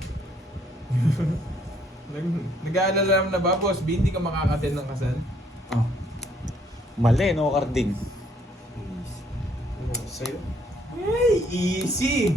Nag-aalala na ba, boss? B, hindi ka makakatin ng kasal? Oh. Mali, no, Carding. Sa'yo. Ay, easy.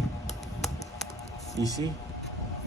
Easy.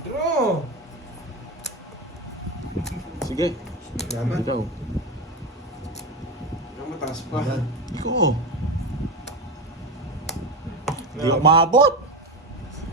Draw. Sige. Laban. Ikaw. Ang mataas pa. Ikaw. Hindi ako maabot.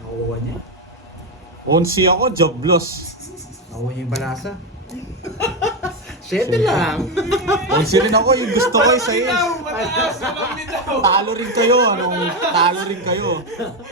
Nakuha niya. 11 ako, job loss. Nakuha niya yung balasa. 7 lang. 11 rin ako, yung gusto ko isa Bitaw, mataas. Walang bitaw. Talo rin kayo, talo rin kayo.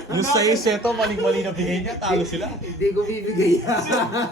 Yung sa eto, maling-mali na bigay niya, talo sila. Hindi ko bibigay yan.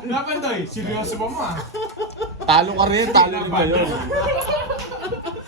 Lapandoy, seryoso ba mo ah? Talo ka rin, talo rin kayo.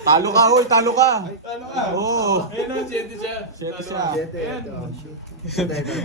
Talo ka, hoy, talo ka. Ano ka? Oo. Ayun na, 7 siya. Siyete Talo. siya. 7. Ayan.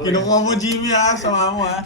Kinukuha mo Jimmy ha, sama mo ha.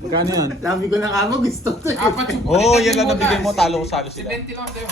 Magkano yun? Sabi ko na nga mo, gusto to eh. Apat yung Oo, butas. yan lang nabigay mo, talo salo Si sila. 20 lang sa'yo.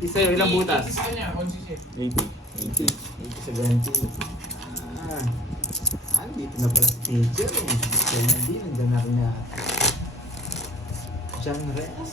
70 sa'yo, ilang butas? 80 sa kanya, 11 siya. 80. 70. Dito na pala si teacher eh. Kaya hindi, nandiyan na rin na. John Reyes.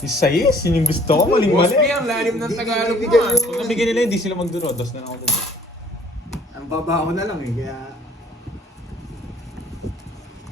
Si Sayes, yun yung gusto ko, Boss B, maling-mali. ang lalim ng Tagalog mo Hindi ah. ko Pag nabigyan nila, hindi sila magduro. Dos na lang ako dun. Ang baba ko na lang eh, kaya...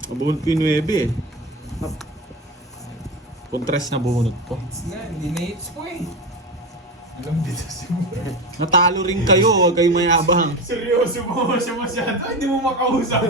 Mabunod ko yung 9 eh. Contrast na bubunod ko. Hits na, hindi na hits po eh. Alam dito siguro. Natalo rin kayo, huwag kayong mayabang. Seryoso mo siya masyado, hindi mo makausap.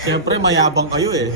Siyempre, mayabang kayo eh.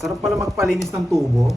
Sarap pala magpalinis ng tubo.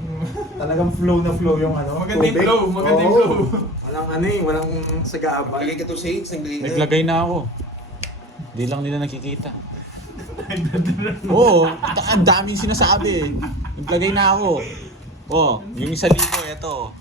Talagang flow na flow yung ano. Maganda yung tubig. flow, maganda yung Oo. flow. Walang ano eh, walang sagabal. Lagay ka to sa hits, Naglagay na ako. Di lang nila nakikita. Oo, ang daming sinasabi. Naglagay na ako. Oh, yung 1,000, eto.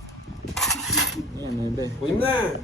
Ayan, ebe. Kunin mo na.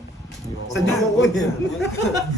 Saan niyo kukunin?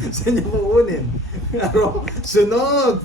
Saan niyo kukunin? Pero, sunog!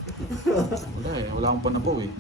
Wala eh, wala akong panabaw eh.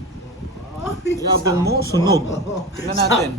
Yabang mo, sunog. Tingnan natin.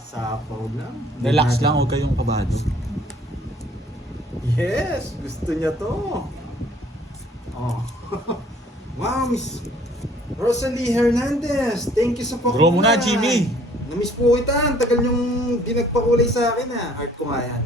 Sapaw lang. Relax lang, huwag kayong kabado. Yes! Gusto niya to. Oh. Wow, Miss Rosalie Hernandez. Thank you sa pakulay. Draw mo na, Jimmy. Namiss po kita. Ang tagal yung di nagpakulay sa akin ah. Art ko nga yan.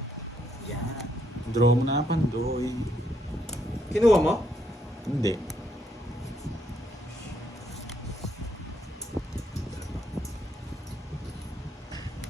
Yan. Draw mo na, Pandoy. Kinuha mo? Hindi.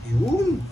Yun.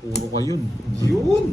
Puro ka yun. Yun.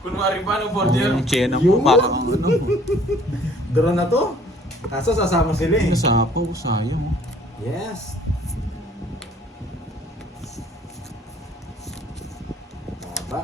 Kunwari ba ng border? Yung tsena mo, Yun. parang ano. Draw na to. Kaso sasama sila eh. Nasapaw, sayang. Oh. Yes. Baba.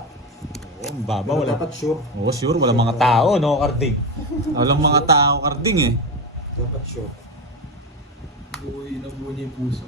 Oo, ang baba, Pero wala. dapat sure. Oo, sure, walang mga tao, no, Karding? Walang mga tao, Karding eh. Dapat sure. Buhay na buhay niya yung puso.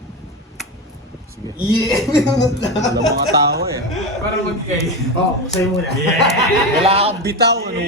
Sige. Yeah! Minunod lang. Walang mga tao eh. Para magkay. Oh, sa'yo muna. Wala kang bitaw, ano?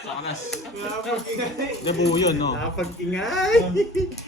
Sakas. Debu yun, no? Nakapag-ingay.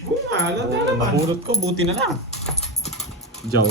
Bumala Oo, na naman. napulot ko, buti na lang. Job.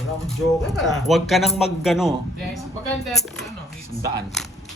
Walang joke ah. Huwag ka nang mag-ano, Yes, pagkanta, ano, hits. daan.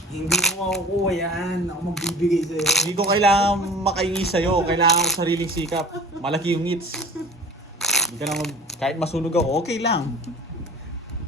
Hindi mo makukuha yan. Ako magbibigay sa'yo. Hindi ko kailangan makaingi sa'yo, kailangan ko sariling sikap. Malaki yung hits. Hindi ka na kahit masunog ako, okay lang.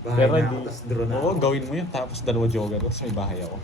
Bahay Pero na hindi. ako, tas draw na Oo, ako. gawin mo yun. Tapos 2 jogger, tapos may bahay ako.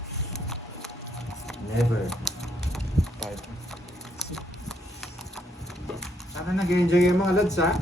Never. Kahit- Sana nag-enjoy yung mga lads ha?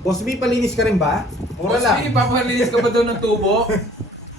Boss B, palinis ka rin ba? Mura Boss lang. B, papalinis ka ba doon ng tubo?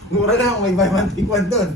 Mura lang, may buy one take one doon.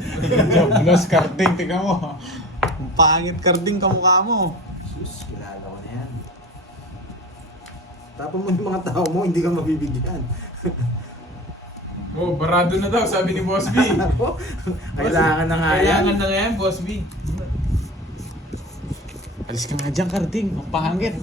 Joblos, Karding, tingnan mo. Ang pangit, Karding, kamukha mo. Sus, kilala ko na yan. Tapos mo yung mga tao mo, hindi ka mabibigyan. Oh, barado na daw, sabi ni Boss B. Ako, kailangan na nga yan. Kailangan na nga yan, Boss B. Alis ka nga dyan, Karding. Ang pangit.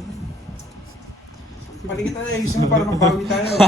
Paligid na ayusin mo para mabawi tayo.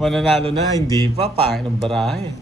Mananalo na, hindi pa. Pangit ng barahe.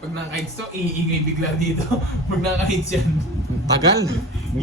Pag naka-hits to, iingay bigla dito. Pag naka-hits yan. Ang tagal.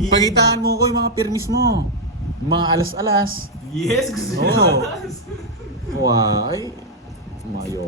Pagitaan mo ko yung mga permis mo. Yung mga alas-alas. Yes, gusto Oo. ko. Why? Mayo.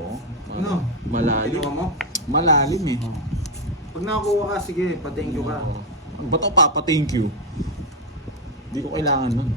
Ano? Malalim. Kinuha mo? Malalim eh. Pag nakakuha ka, sige, pa-thank you ka. Ba't ako papa-thank you? Hindi ko kailangan nun.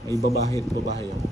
May babae at babae ako.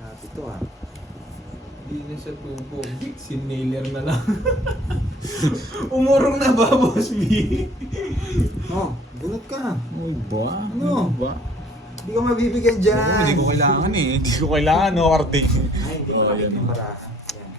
Happy to ah. Hindi na siya tubo. Sinailer na lang. Umurong na ba, Boss B? Oh, bunot ka. Uy ba? Ano? ba? Hindi ka mabibigyan dyan. Oo, hindi ko kailangan eh. Hindi ko kailangan, no, Karding. Ay, hindi mo Oh, nakita yan. yung baraha. Yan.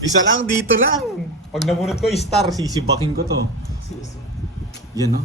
Isa lang, dito lang. Pag nabunot ko, star, sisibakin ko to. Yan, no?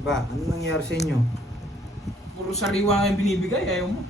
Ba, ano nangyari sa inyo? Puro sariwa nga yung binibigay, ayaw mo.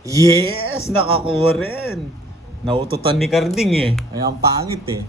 Yes! Nakakuha rin. Naututan ni Karding eh. Ay, ang pangit eh.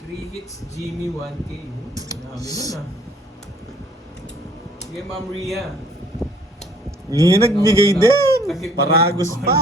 3 hits, Jimmy, 1K. Sabi nun ah. Sige, Ma'am Ria. Yung nagbigay din. Takip na Paragos rin. pa.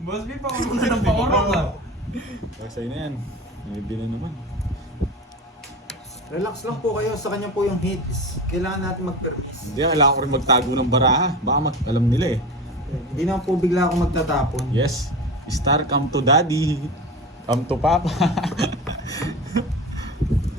Boss B, pakurong ka ng pakurong ah. Kasi na yan. Maybe na naman. Relax lang po kayo, sa kanya po yung hits. Kailangan natin mag-permis. Hindi, kailangan ko rin magtago ng baraha. Baka alam nila eh. Hindi naman po bigla ako magtatapon. Yes. Star, come to daddy. Come to papa.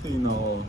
You know.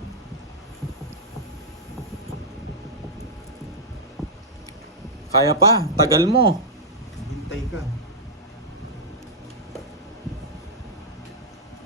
Kaya pa, tagal mo. Hintay ka.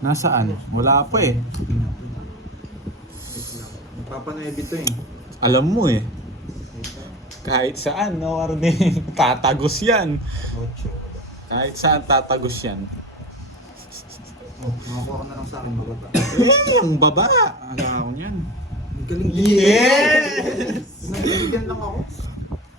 Nasaan? Wala pa eh. Napapanuebi to eh. Alam mo eh. Kahit saan, no, Arnie? Tatagos yan. 8. Kahit saan, tatagos yan. Oh, makakuha ka na lang sa akin mababa. Ang baba! Ala ko niyan. Ang galing. Yes! Nabibigyan lang ako.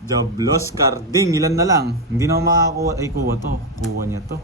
Jablos, carding, ilan na lang. Hindi na makakuha. Ay, kuha to. Kuha niya to.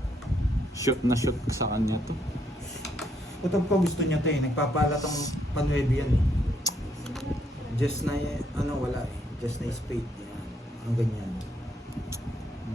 Shoot na shoot sa kanya to. Ito pa gusto niya to eh. Nagpapalatang panuebi yan eh. Just na ano wala eh. Just na spade. Yan. Ang ganyan.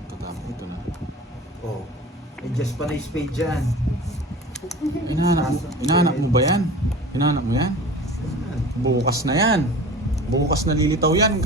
Tatapos ito na. Oh. May just pa na spade dyan. Inahanap mo ba yan? Hinahanap mo yan? Bukas na yan. Bukas na lilitaw yan.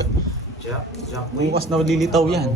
Jack queen. Bukas na lilitaw yan.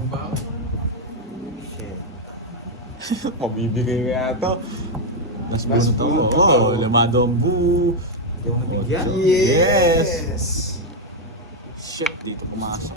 Shit. Mabibigay kaya to. Nas Last bunot to. bunot to. Oh, lamado ang bu. Hindi ako nabigyan. Yes! Shit, dito pumasok.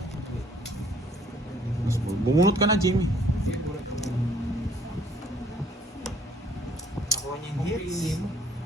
Bumunot ka na, Jimmy. Nakuha niya yung hits.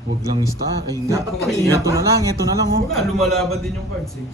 Huwag lang star. Ay, hindi. Dapat kanina Ito pa. na lang, ito na lang. Oh. Wala, lumalaban din yung cards eh.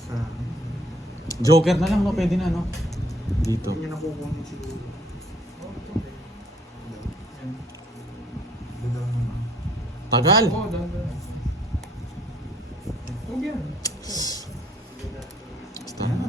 Sa Joker na lang, no? Pwede na, no? Dito. kanya nakukunin siguro. Yan. Ganda naman. Tagal. Oo, dahan-dahan. Huwag yan. Star na.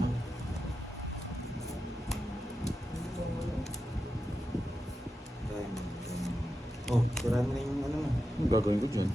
Oh, sirahan mo na yung ano mo. Ano gagawin ko dyan?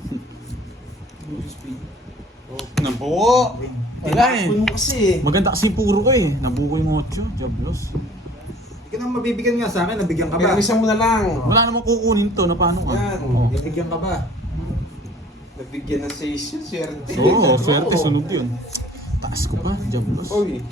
Buso speed. Oh, Nabuo! win. Wala eh. Tinakbo mo kasi. Maganda kasi puro ko eh. Nabuko yung 8. Jablos. Hindi ka naman mabibigyan nga sa akin. Nabigyan ka ba? Pero isa mo na lang. Wala namang kukunin to. Na paano ka? Yan. Oh, nabigyan ka ba? Nabigyan ng 6 yun, swerte. Oo, swerte. Sunod yun. Taas ko pa. Jablos. Oy,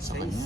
Sa kanya.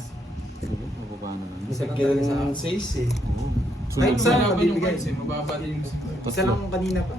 Sunod, mababa na lang. nabigyan ng 6 eh. Oo. Ay, Sunod. Isa lang lumalaban yung mabibigay. cards eh. Mababa din yung Isa lang kanina pa.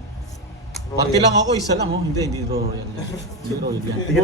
Party lang ako. Isa lang oh. Hindi royal yan. Hindi royal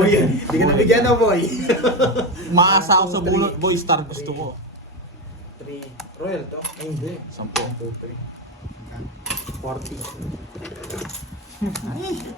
yan. Hindi ka nabigyan na boy. Maasa ako sa bunot. Boy, star gusto ko. 3. Royal to? Ay hindi. 10. 2, 3. 40.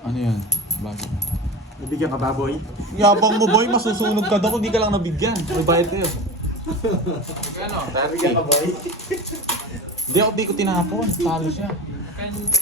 Ano yan? Bakit? Nabigyan ka ba boy? Yabang mo boy, masusunog ka daw kung di ka lang nabigyan. May bayad kayo. Ano? Nabigyan ka boy? Hindi ako, di ko tinapon. Talo siya.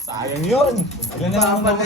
Sayang yun. Ganyan lang ako.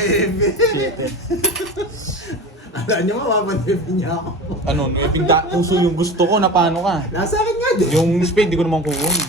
Alam niyo mapapanibin niya ako. Ano, nuweping puso yung gusto ko na paano ka. Nasa akin nga din. Yung spade, di ko naman kukunin.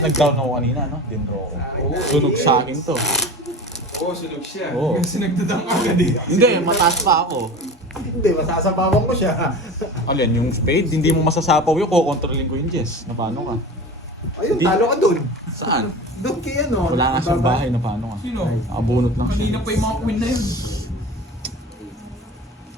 Nag-down ako kanina, no? Dinro ako. Sunog sa akin to. Oo, sunog siya. Oo. Kasi nagdadang agad eh. Hindi, mataas pa ako. Hindi, masasabawan ko siya. Alin, yung spade, hindi mo masasapaw yun, kukontrolin ko yung Jess. Na paano ka? Ayun, Di- talo ka dun. Saan? Doon kay ano. Wala nga siyang bahay na paano ka. Sino? Abunot lang siya. Kanina pa yung mga queen na yun.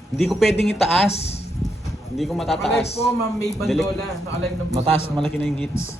Hindi ko pwedeng itaas. Hindi ko Nakalive matataas. po, Ma'am May Bandola. Nakalive ng Mataas, malaki na yung hits.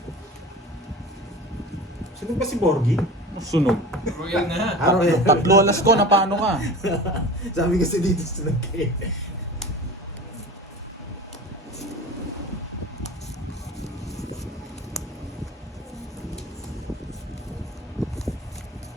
Sino ba si Borgie? Sunog. Royal na. Araw yan. Tatlo alas ko, na paano ka? Sabi kasi dito sa nagkay.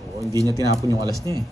Oo, hindi niya tinapon yung alas niya eh.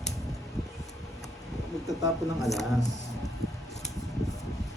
Magtatapo ng alas.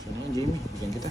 So na yun, Jamie. Bigyan kita.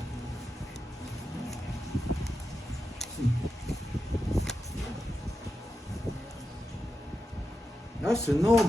No, sunog.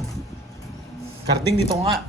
Carding dito nga.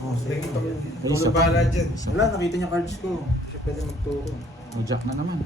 Oh, sige. Ay, isa pa. Bahala dyan. Wala, nakita niya cards ko. Siya pwede magturo. No jack na naman.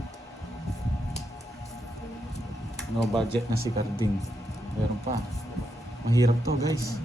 No budget na si Carding. Meron pa. Mahirap to, guys.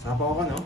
Sapaw ka, no?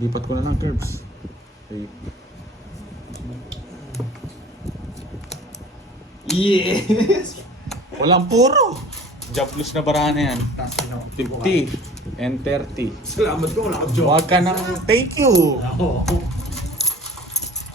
Lipat ko na lang curves. Okay. Yes! Walang puro. Jobless na bara na yan. Taas din ako. 50 and 30. Salamat ko, wala akong joke. Huwag ka nang thank you. Oo.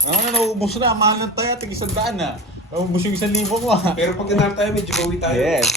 Ano na, naubos na. Mahal ng tayo. Tig-100 na. Naubos yung 1,000 ko ah. Pero pag ganap tayo, medyo bawi tayo. Yes.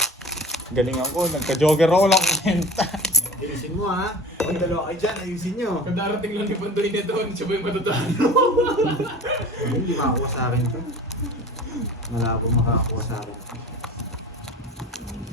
Galingan ko. Nagka-jogger ako lang kumenta. Ayusin mo, ha? Kung dalawa kayo dyan, ayusin nyo. Kadarating lang ni Bandoy na doon, siya ba yung matutalo? Hindi makakuha sa akin to. Malabo makakuha sa akin.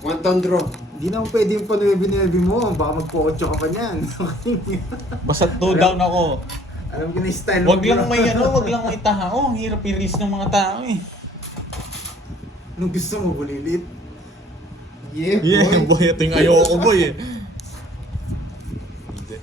One down draw. Hindi naman pwede yung panuebi-nuebi mo. Baka magpo-8 ka pa niyan. Basta 2 down ako. Alam ko na yung style Wag lang may wag lang may tao. Ang hirap i-release ng mga tao eh. Anong gusto mo, bulilit? Yeah, Yeah, boy. boy, ito yung ayoko boy eh. Hindi.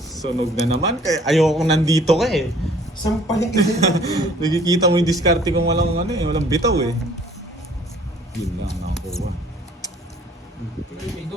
Sunog na naman, kaya ayoko nandito ka eh. Sampalin kasi. Nakikita mo yung diskarte kung walang ano eh, walang bitaw eh. Yun lang nakakuha.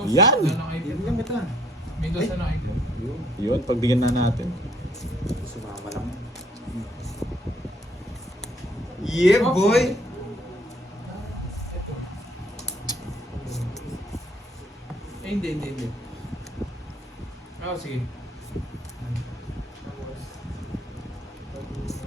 Yan! Yan lang ito. May dosa na ito. Yun, pagbigyan na natin. Sumama lang. Yeah, boy. Hindi. Oh, sige.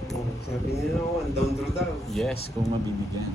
Oh, sabi nila one down draw daw. Yes, kung mabibigyan.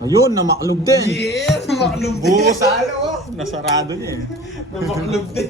Ayun, namaklog din. Yeah! Namaklog din! Buo sa ano, oh. Nasarado niya eh. Namaklog din!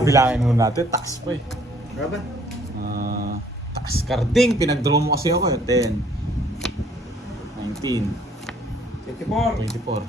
Bilangin muna natin, tax pa eh. Grabe. Tax carding, pinag-draw mo kasi ako eh. 10, 19, 24. 24.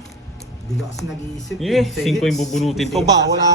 Hindi ka kasi nag-iisip. Eh, Say 5 yung hits. bubunutin to. Say Ba, hits. wala.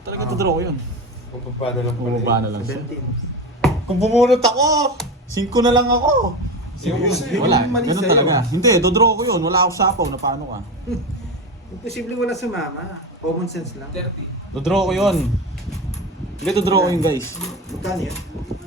Talaga to draw ko yun. Kung paano lang pala. Bumaba na lang siya. 17. Kung bumunot ako, 5 na lang ako. Wala, mali ganun sa'yo. talaga. Hindi, dodraw ko yun. Wala ako sapaw na paano ka. Imposible wala sumama. Common sense lang. 30. Dodraw ko yun. Hindi, dodraw ko yun guys. Magkano yun?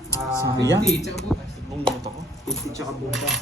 Sayang. Hindi, tsaka butas. Bumunot ako. 50 tsaka butas.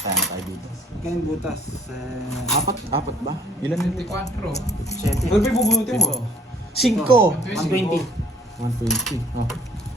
Kaya tayo dito. Magkano yung butas? Apat ba? Ilan yun? 24. 7. Ano pa yung bubunutin mo? 5! 120. 120. Oh.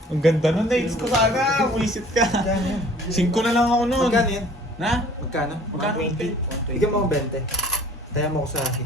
Ang ganda nun, Nates ko sana. Buisit ka. 5 na lang ako nun. Magkano yan? Na? Magkano? Magkano? 120. Bigyan mo ako 20. Taya mo ko sa akin.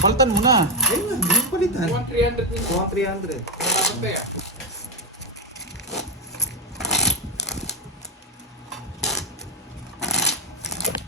Palitan mo na. Ayun, hindi mo palitan. 1,300 minutes. Kuha 300. Nakakantay ah.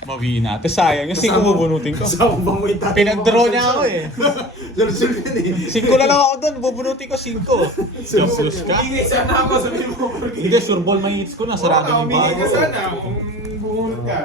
Mawiin natin. Sayang yung 5 bubunutin ko. Sa bang mo itatay? Pinag-draw niya ako eh. Lusol yan eh. 5 na lang ako doon. Bubunutin ko 5. Jobless ka? Ingay sana ako, sabihin mo. Hindi, sureball may hits ko na. Sarado yung Umingay ka bago. sana kung bumunod ka.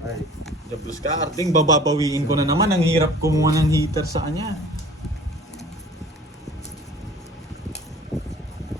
Ay, Jobless ka. Arting, bababawiin ko na naman. Ang hirap kumuha ng hitter sa kanya.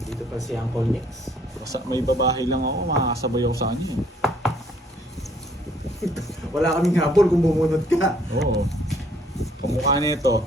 dito pa si Uncle Nix. Basta may babahay lang ako. Makakasabay ako sa kanya eh. Wala kaming habol kung bumunod ka. Oo. Kamukha nito.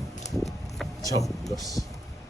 Jobless.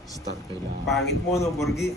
Star kailangan. Pangit mo, no, Borgi?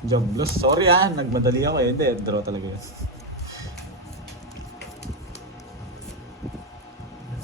Jobless. Sorry ah. Nagmadali ako eh. Hindi, draw talaga yun.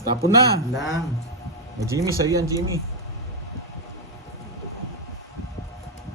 Tapon na. Lang. O Jimmy, sa'yo yan Jimmy.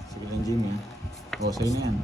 Sige lang Jimmy ah. O, sa'yo na yan.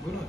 Bunod.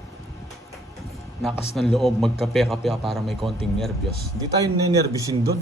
Nakas ng loob, magkape-kape ka para may konting nervyos. Hindi tayo ninervyusin doon.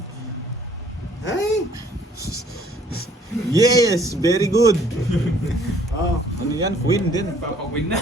Ay! Yes! Very good! Oh, Ano yan? Queen din. Papawin na.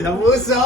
namuso!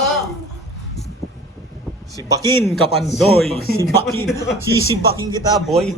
Si Bakin, Kapandoy. Si Bakin. Sisibakin kita, boy.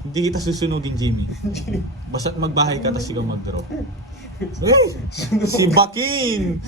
Hindi kita susunugin, Jimmy. Basta't magbahay ka, tapos ikaw mag-draw. Si Bakin!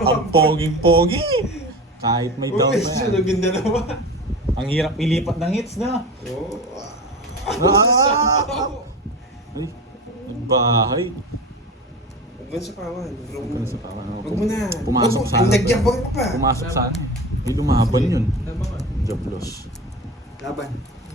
Ang poging-pogi! Kahit may down pa yan. Sunugin dalawa. Ang hirap ilipat ng hits na. Oo. Ay, nagbahay. Huwag mo sa pawan. Sa pawan, oh. Huwag mo na. Pumasok Huwag sa mo. Ang nagyan pa pa. Pumasok sa ano. Hindi lumaban yun. Labangan. Joblos. Laban.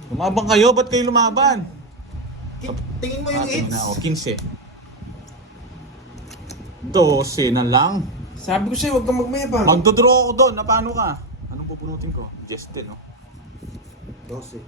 Lumaban kayo? Ba't kayo lumaban? Tingin mo yung Tingnan hits. na, 15. 12 na lang. Sabi ko sa'yo, huwag kang magmayabang. Magdodraw ako doon. Na paano ka? Anong pupunutin ko? Justin, no? 12.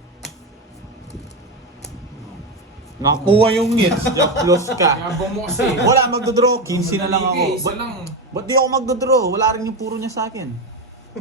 Nakakuha yung hits. Joblos ka. Yabang mo kasi. Wala, magdodraw. 15 na lang ako. Isa Ba't, lang. ba't di ako magdodraw? Wala rin yung puro niya sa akin.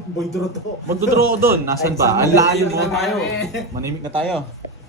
Boy, duro to. Magdodraw ako doon. Nasaan ba? Ang layo mo. na tayo. Manimik na tayo.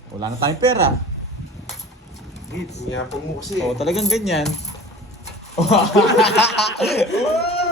Wala na tayong pera. Ang yapang mo kasi. Oo, talagang ganyan.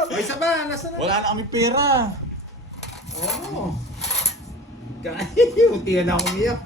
Ay, isa ba? Nasa na? Wala na kami pera. Oo. Kaya, unti na ako umiyak.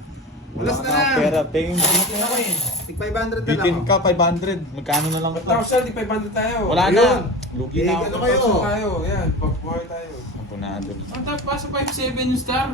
Wala Alas na na akong lang. pera. Pengin mo ako eh. Tig 500 na lang. Bitin oh. ka, 500. Magkano na lang ito? 1,000, di 500 tayo. Wala na. Ayun. Lugi Eh, na ano ako. kayo? 1,000 tayo. Yan, pagbuhay tayo. Ampunado. Ang tag pa sa 5-7 yung star.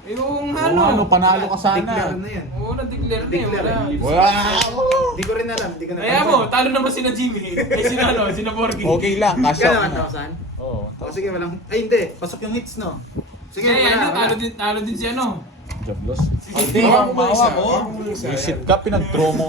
Eh, yung Ano, ano. panalo ka sana. Declare na yan. Oo, na-declare na eh. Declare Wala. Wow! Hindi ko rin alam. Hindi ko na Kaya mo, talo na ba sina Jimmy? Eh, sina ano, sina Borgie? Okay lang, cash out Kaya na. naman, 1,000? Oo. O sige, walang... Ay, hindi. Pasok yung hits, no? Sige, Eh, ano, wala. talo din si ano. Job loss. Hindi, Hawakan mo muna isa. Mawa Hawakan mo. mo muna isa. Visit ka, pinag-draw mo.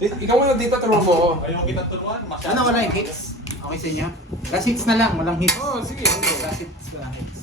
Ikaw muna dito, tulungan mo ako. Ayaw kita turuan. Ano, wala yung hits? Okay sa inyo? Last hits na lang, walang hits. Oo, sige. Last hits, walang hits.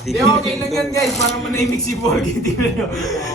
Hindi, okay lang yan guys. Parang manahimik si Borgie. Tingnan nyo.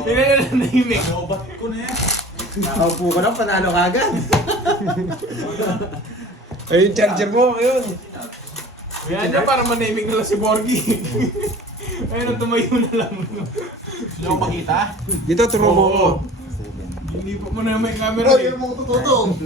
Tingnan nyo na nahimik. Nobat ko na yan. Nakaupo ko lang, panalo ka agad. Ayun yung charger mo, ayun. Yan nyo, parang manahimik na lang si Borgie. Ayun, tumayo na lang. Gusto mo makita? Dito, tulungan mo ako. Hindi po mo na may camera eh. mo tututong.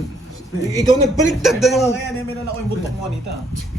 Ikaw nagbaligtad na yung... Kaya namin na ako yung buntok mo kanita.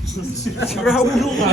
Sira ulo ka.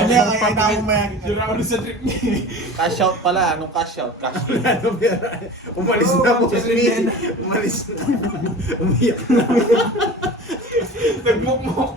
Si Raul sa trip niya eh. Cash out pala. Anong cash out? Cash out. Umalis Oo, na po kasi kasi. yan. Umalis na. Umiyak na. Nagmukmuk.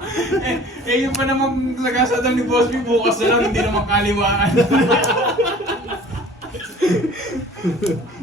Yung pa namang nagasatan ni Boss B, bukas na lang, hindi naman kaliwaan.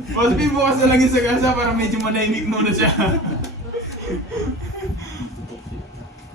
Boss B, bukas na lang yung sagasa para medyo manahimik muna siya.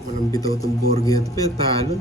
Walang bitaw itong burger. Pero talo.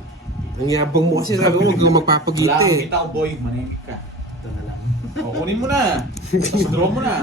Ang yabang mo kasi sabi mo, huwag kang Wala magpapagita akong eh. bitaw, boy. Manahimik ka. Ito na lang. O, kunin mo na. Tapos draw mo na.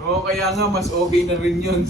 Oo, kaya nga, mas okay na rin yun.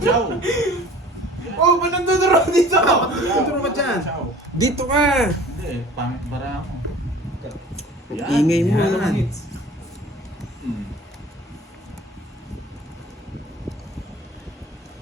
Ciao. Oh, ba nanduduro dito? Tuturo ka dyan. Ciao. Dito ka! Hindi, pangit bara ako. Ingay mo. Yan. Ano?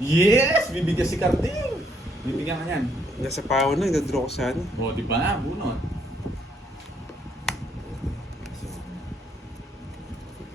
Yes! Bibigyan si Carding. Bibigyan ka niyan. Nasa pawan na, nagdadraw ko sana. O, di ba na? Bunot.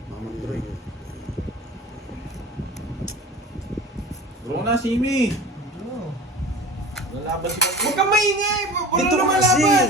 Mamandroy. Draw na, Simi. Lalaban si Carding. Huwag kang maingay! Wala Dito naman kasi. laban!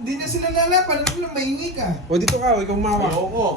Di na sila lalaban, ano lang maingay ka? O dito ka, ikaw mawak. Ayoko.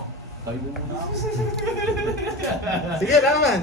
Tayo muna ako. Sige, laman.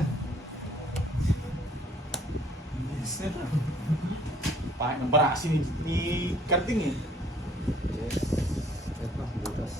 Pangit ng bara kasi ni Carding eh. Yes. Ito, butas.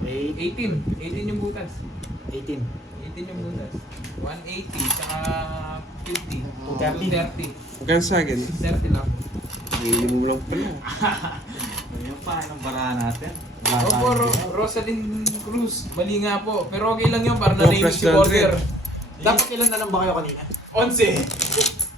18. 18 yung butas. 18. 18 yung butas. 180, saka 50. 230. 230. Huwag kang sa akin. 30 lang. Hindi mo lang pala. Ayun pa, ng bara natin. Opo, Rosalind Cruz. Mali nga po. Pero okay lang yun, para Oh, na-name plus si Borger. Dapat ilan na lang ba kayo kanina? 11.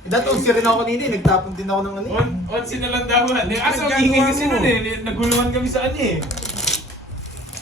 Dati 11 rin ako kanina eh. Nagtapon din ako ng ano eh. 11 na lang dapat. Kaso ang Nagagawa ingay kasi mo. nun eh. Naguluhan kami sa ano eh.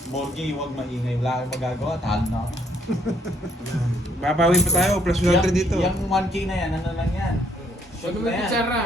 Borgie, huwag maingay. Wala kang magagawa. Talo na ako. Babawin pa tayo, plus 100 dito. Yung 1K na yan, ano lang yan? Huwag Shoot may na yan. kutsara.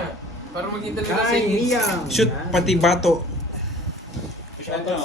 Para makita nila sa Kay inyo. Miyang. Shoot, pati bato. Shoot na.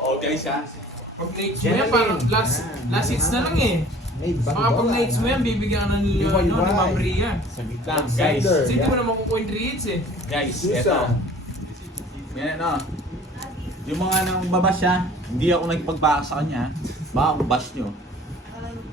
Oh, guys ha. Pag nights mo yan, parang last hits na lang eh. Baka pag nights mo yan, bibigyan ka na ni Ma'am Ria. Saglit lang, guys. Kasi hindi mo na makukuha yung 3 hits eh. Guys, eto. Yan no. Yung mga nang babasya, hindi ako nagpagbaka sa kanya. Baka akong bash nyo.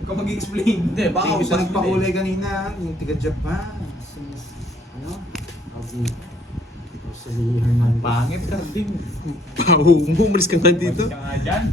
Kung mag-explain. Hindi, baka Yung akong isa bash nagpakulay kanina, yung tiga Japan. Ano? Rosalie Hernandez. Pangit ka din. Pao mo, umalis ka nga dito. Umalis ka nga dyan.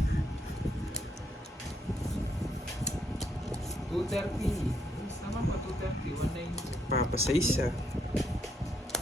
230. Tama ba? 230. 190. Papasay siya.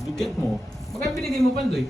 Dikit mo. Magkano binigay mo Pandoy?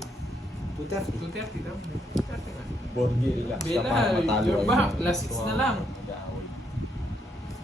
230. 230 daw. 230 ka. Borgie, relax ka Bela, para matalo you're kayo. back. Last hits na lang. Mag-aaway.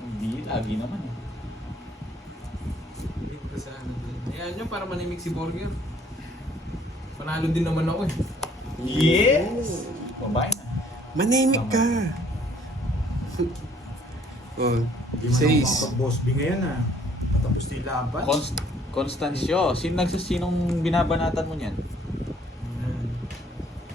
Hindi, lagi naman eh. Dito sa ano din. Ayan yun, para manimik si Borger. Panalo din naman ako eh. Yes! Babae na. Manimik ka. Oh, Hindi mo na 6. makapag-boss B ngayon ah. Matapos na yung laban. Constancio, sinong binabanatan mo niyan?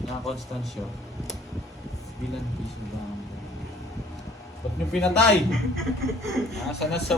Na Constancio. Bilang piso ba? Ba't niyo pinatay? Nasa na sa...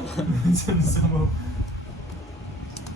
Sa mo.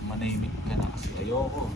Manahimik ka na kasi ayoko.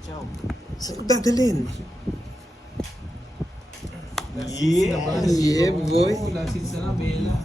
Ciao. Saan ko dadalhin? Yes! Yeah, boy. Oo, last seats na lang, Bella.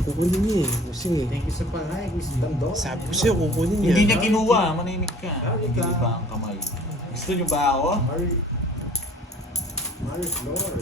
Kukunin niya eh. Busing eh. Thank you sa palay, Miss Dando. Sabi ko sa'yo, kukunin niya. Hindi niya kinuha, manimik ka. Sabi Hindi ka. ba ang kamay? Gusto niyo ba ako? Marius Lord.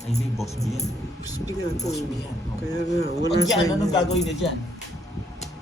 Ay, hindi, boss B yan. Gusto niya to. Boss B yan. Oh. Kaya nga, wala Pag sa yan, anong gagawin niya dyan?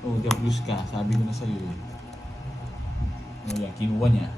Oh, blues ka. Sabi ko na sa'yo eh. Oh, yan, kinuha niya.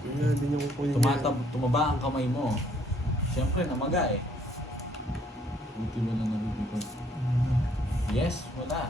Wala din yung kukunin niya. Tumaba ang kamay mo. Siyempre, namaga eh. Buti mo na nalulipad. Yes, wala.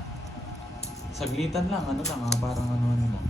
Saglitan lang, ano lang, parang ano lang.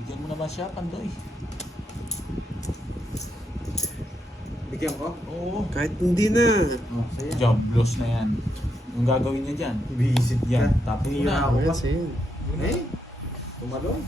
Bigyan mo naman siya, Pandoy. Bigyan ko? Oo. Kahit hindi na. Oh, sa'yo. Job loss na yan. Yung gagawin niya dyan. Visit Yan, ka. tapos Hira na. ako Ayan, pa. sa'yo. Eh? Tumalon?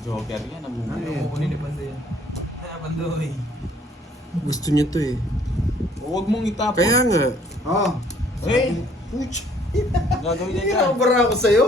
Joker yan, Ano nagugulo. yan? Kukunin ni Pandoy yan. Pandoy. Gusto niya to eh. Huwag mong itapon. Kaya nga. Oh. Hey! Puch! Ang gagawin niya dyan. Hinabara ako sa'yo.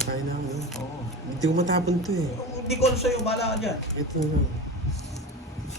Kaya na ako. Oo. Hindi ko matapon to eh. Hindi ko alam sa'yo, bahala ka dyan. Ito lang.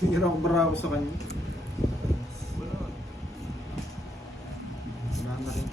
Hinabara ako sa kanya. Wala na rin.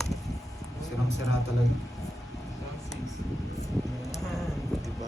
Sirang-sira talaga. Diba?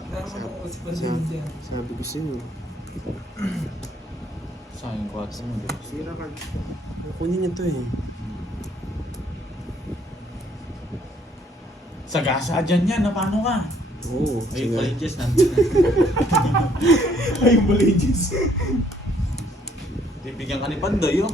Sabi. Sabi ko sa'yo. Sayang ko at sa mga dito. Sira ka. Kukunin niya to eh. Sagasa dyan yan, na paano ka? Oo. Ay, sige. Balinjes nandun na. Ay, Balinjes. Bibigyan ka ni Pandoy, oh.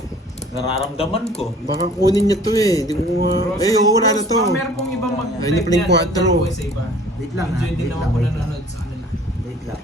Nararamdaman ko. Baka kunin niya to eh. Di ko eh, oo, wala na to. Meron pong ibang mag- Ay, napaling 4. Sa iba. Wait lang ha. Medyo hindi Wait na lang, ako wait lang. nanonood sa kanila. Wait lang.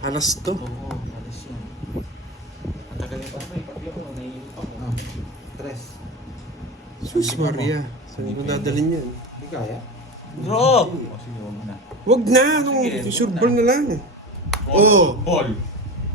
Alas to. Oo, alas yan. Ang tagal yung Pandoy, pati ako, naiinip ako. Ah. Tres. Sus Maria. Saan mo dadalhin yan? Hindi kaya? Drop! O, sige, huwag na. Wag na! Anong Sige, sure wag na. ball na lang. Oh, ball.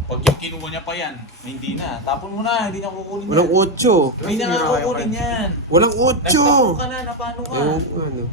Pag yung kinuha niya pa yan, hindi na. Tapon mo na, hindi niya kukunin Walang yan. 8. Hindi na nga kukunin yan. Walang Nagtapon 8! ka na, na paano ka? Ewan ko ano.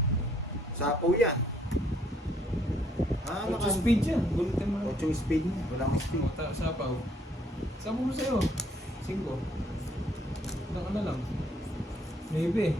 Sapo yan. Ah, Ocho speed yan. Gulutin mo. 8 speed niya. Walang speed. Sapaw. Sapaw mo sa'yo. 5. Ilang ka na lang. Maybe.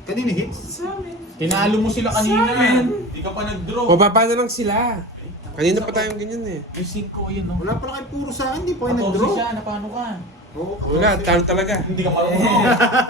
Kanina hits? Sa amin. Tinalo mo sila kanina. Sa amin. Hindi ka pa nag-draw. Pababa na lang sila. Kanina pa tayong ganyan eh. Yung 5 yun, no? Wala pala kayo puro sa akin. Di pa kayo 14 nag-draw. siya, na paano ka? Oo, Wala, talo talaga. Hindi ka marunong.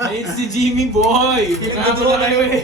Ay, si Jimmy boy. Pinagtudraw na kayo eh.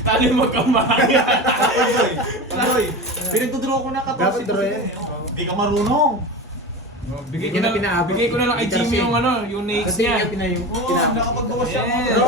Talo mo kamay. Pandoy, pinagtudraw ko na 14. Dapat draw yan. Hindi ka marunong. Bigay Hindi ko na na pinaabot. bigay ko na lang kay Hindi Jimmy kasi- yung ano, yung next Kasi niya. nga pinayo. Oo, nakapagbaba siya. Yes. Draw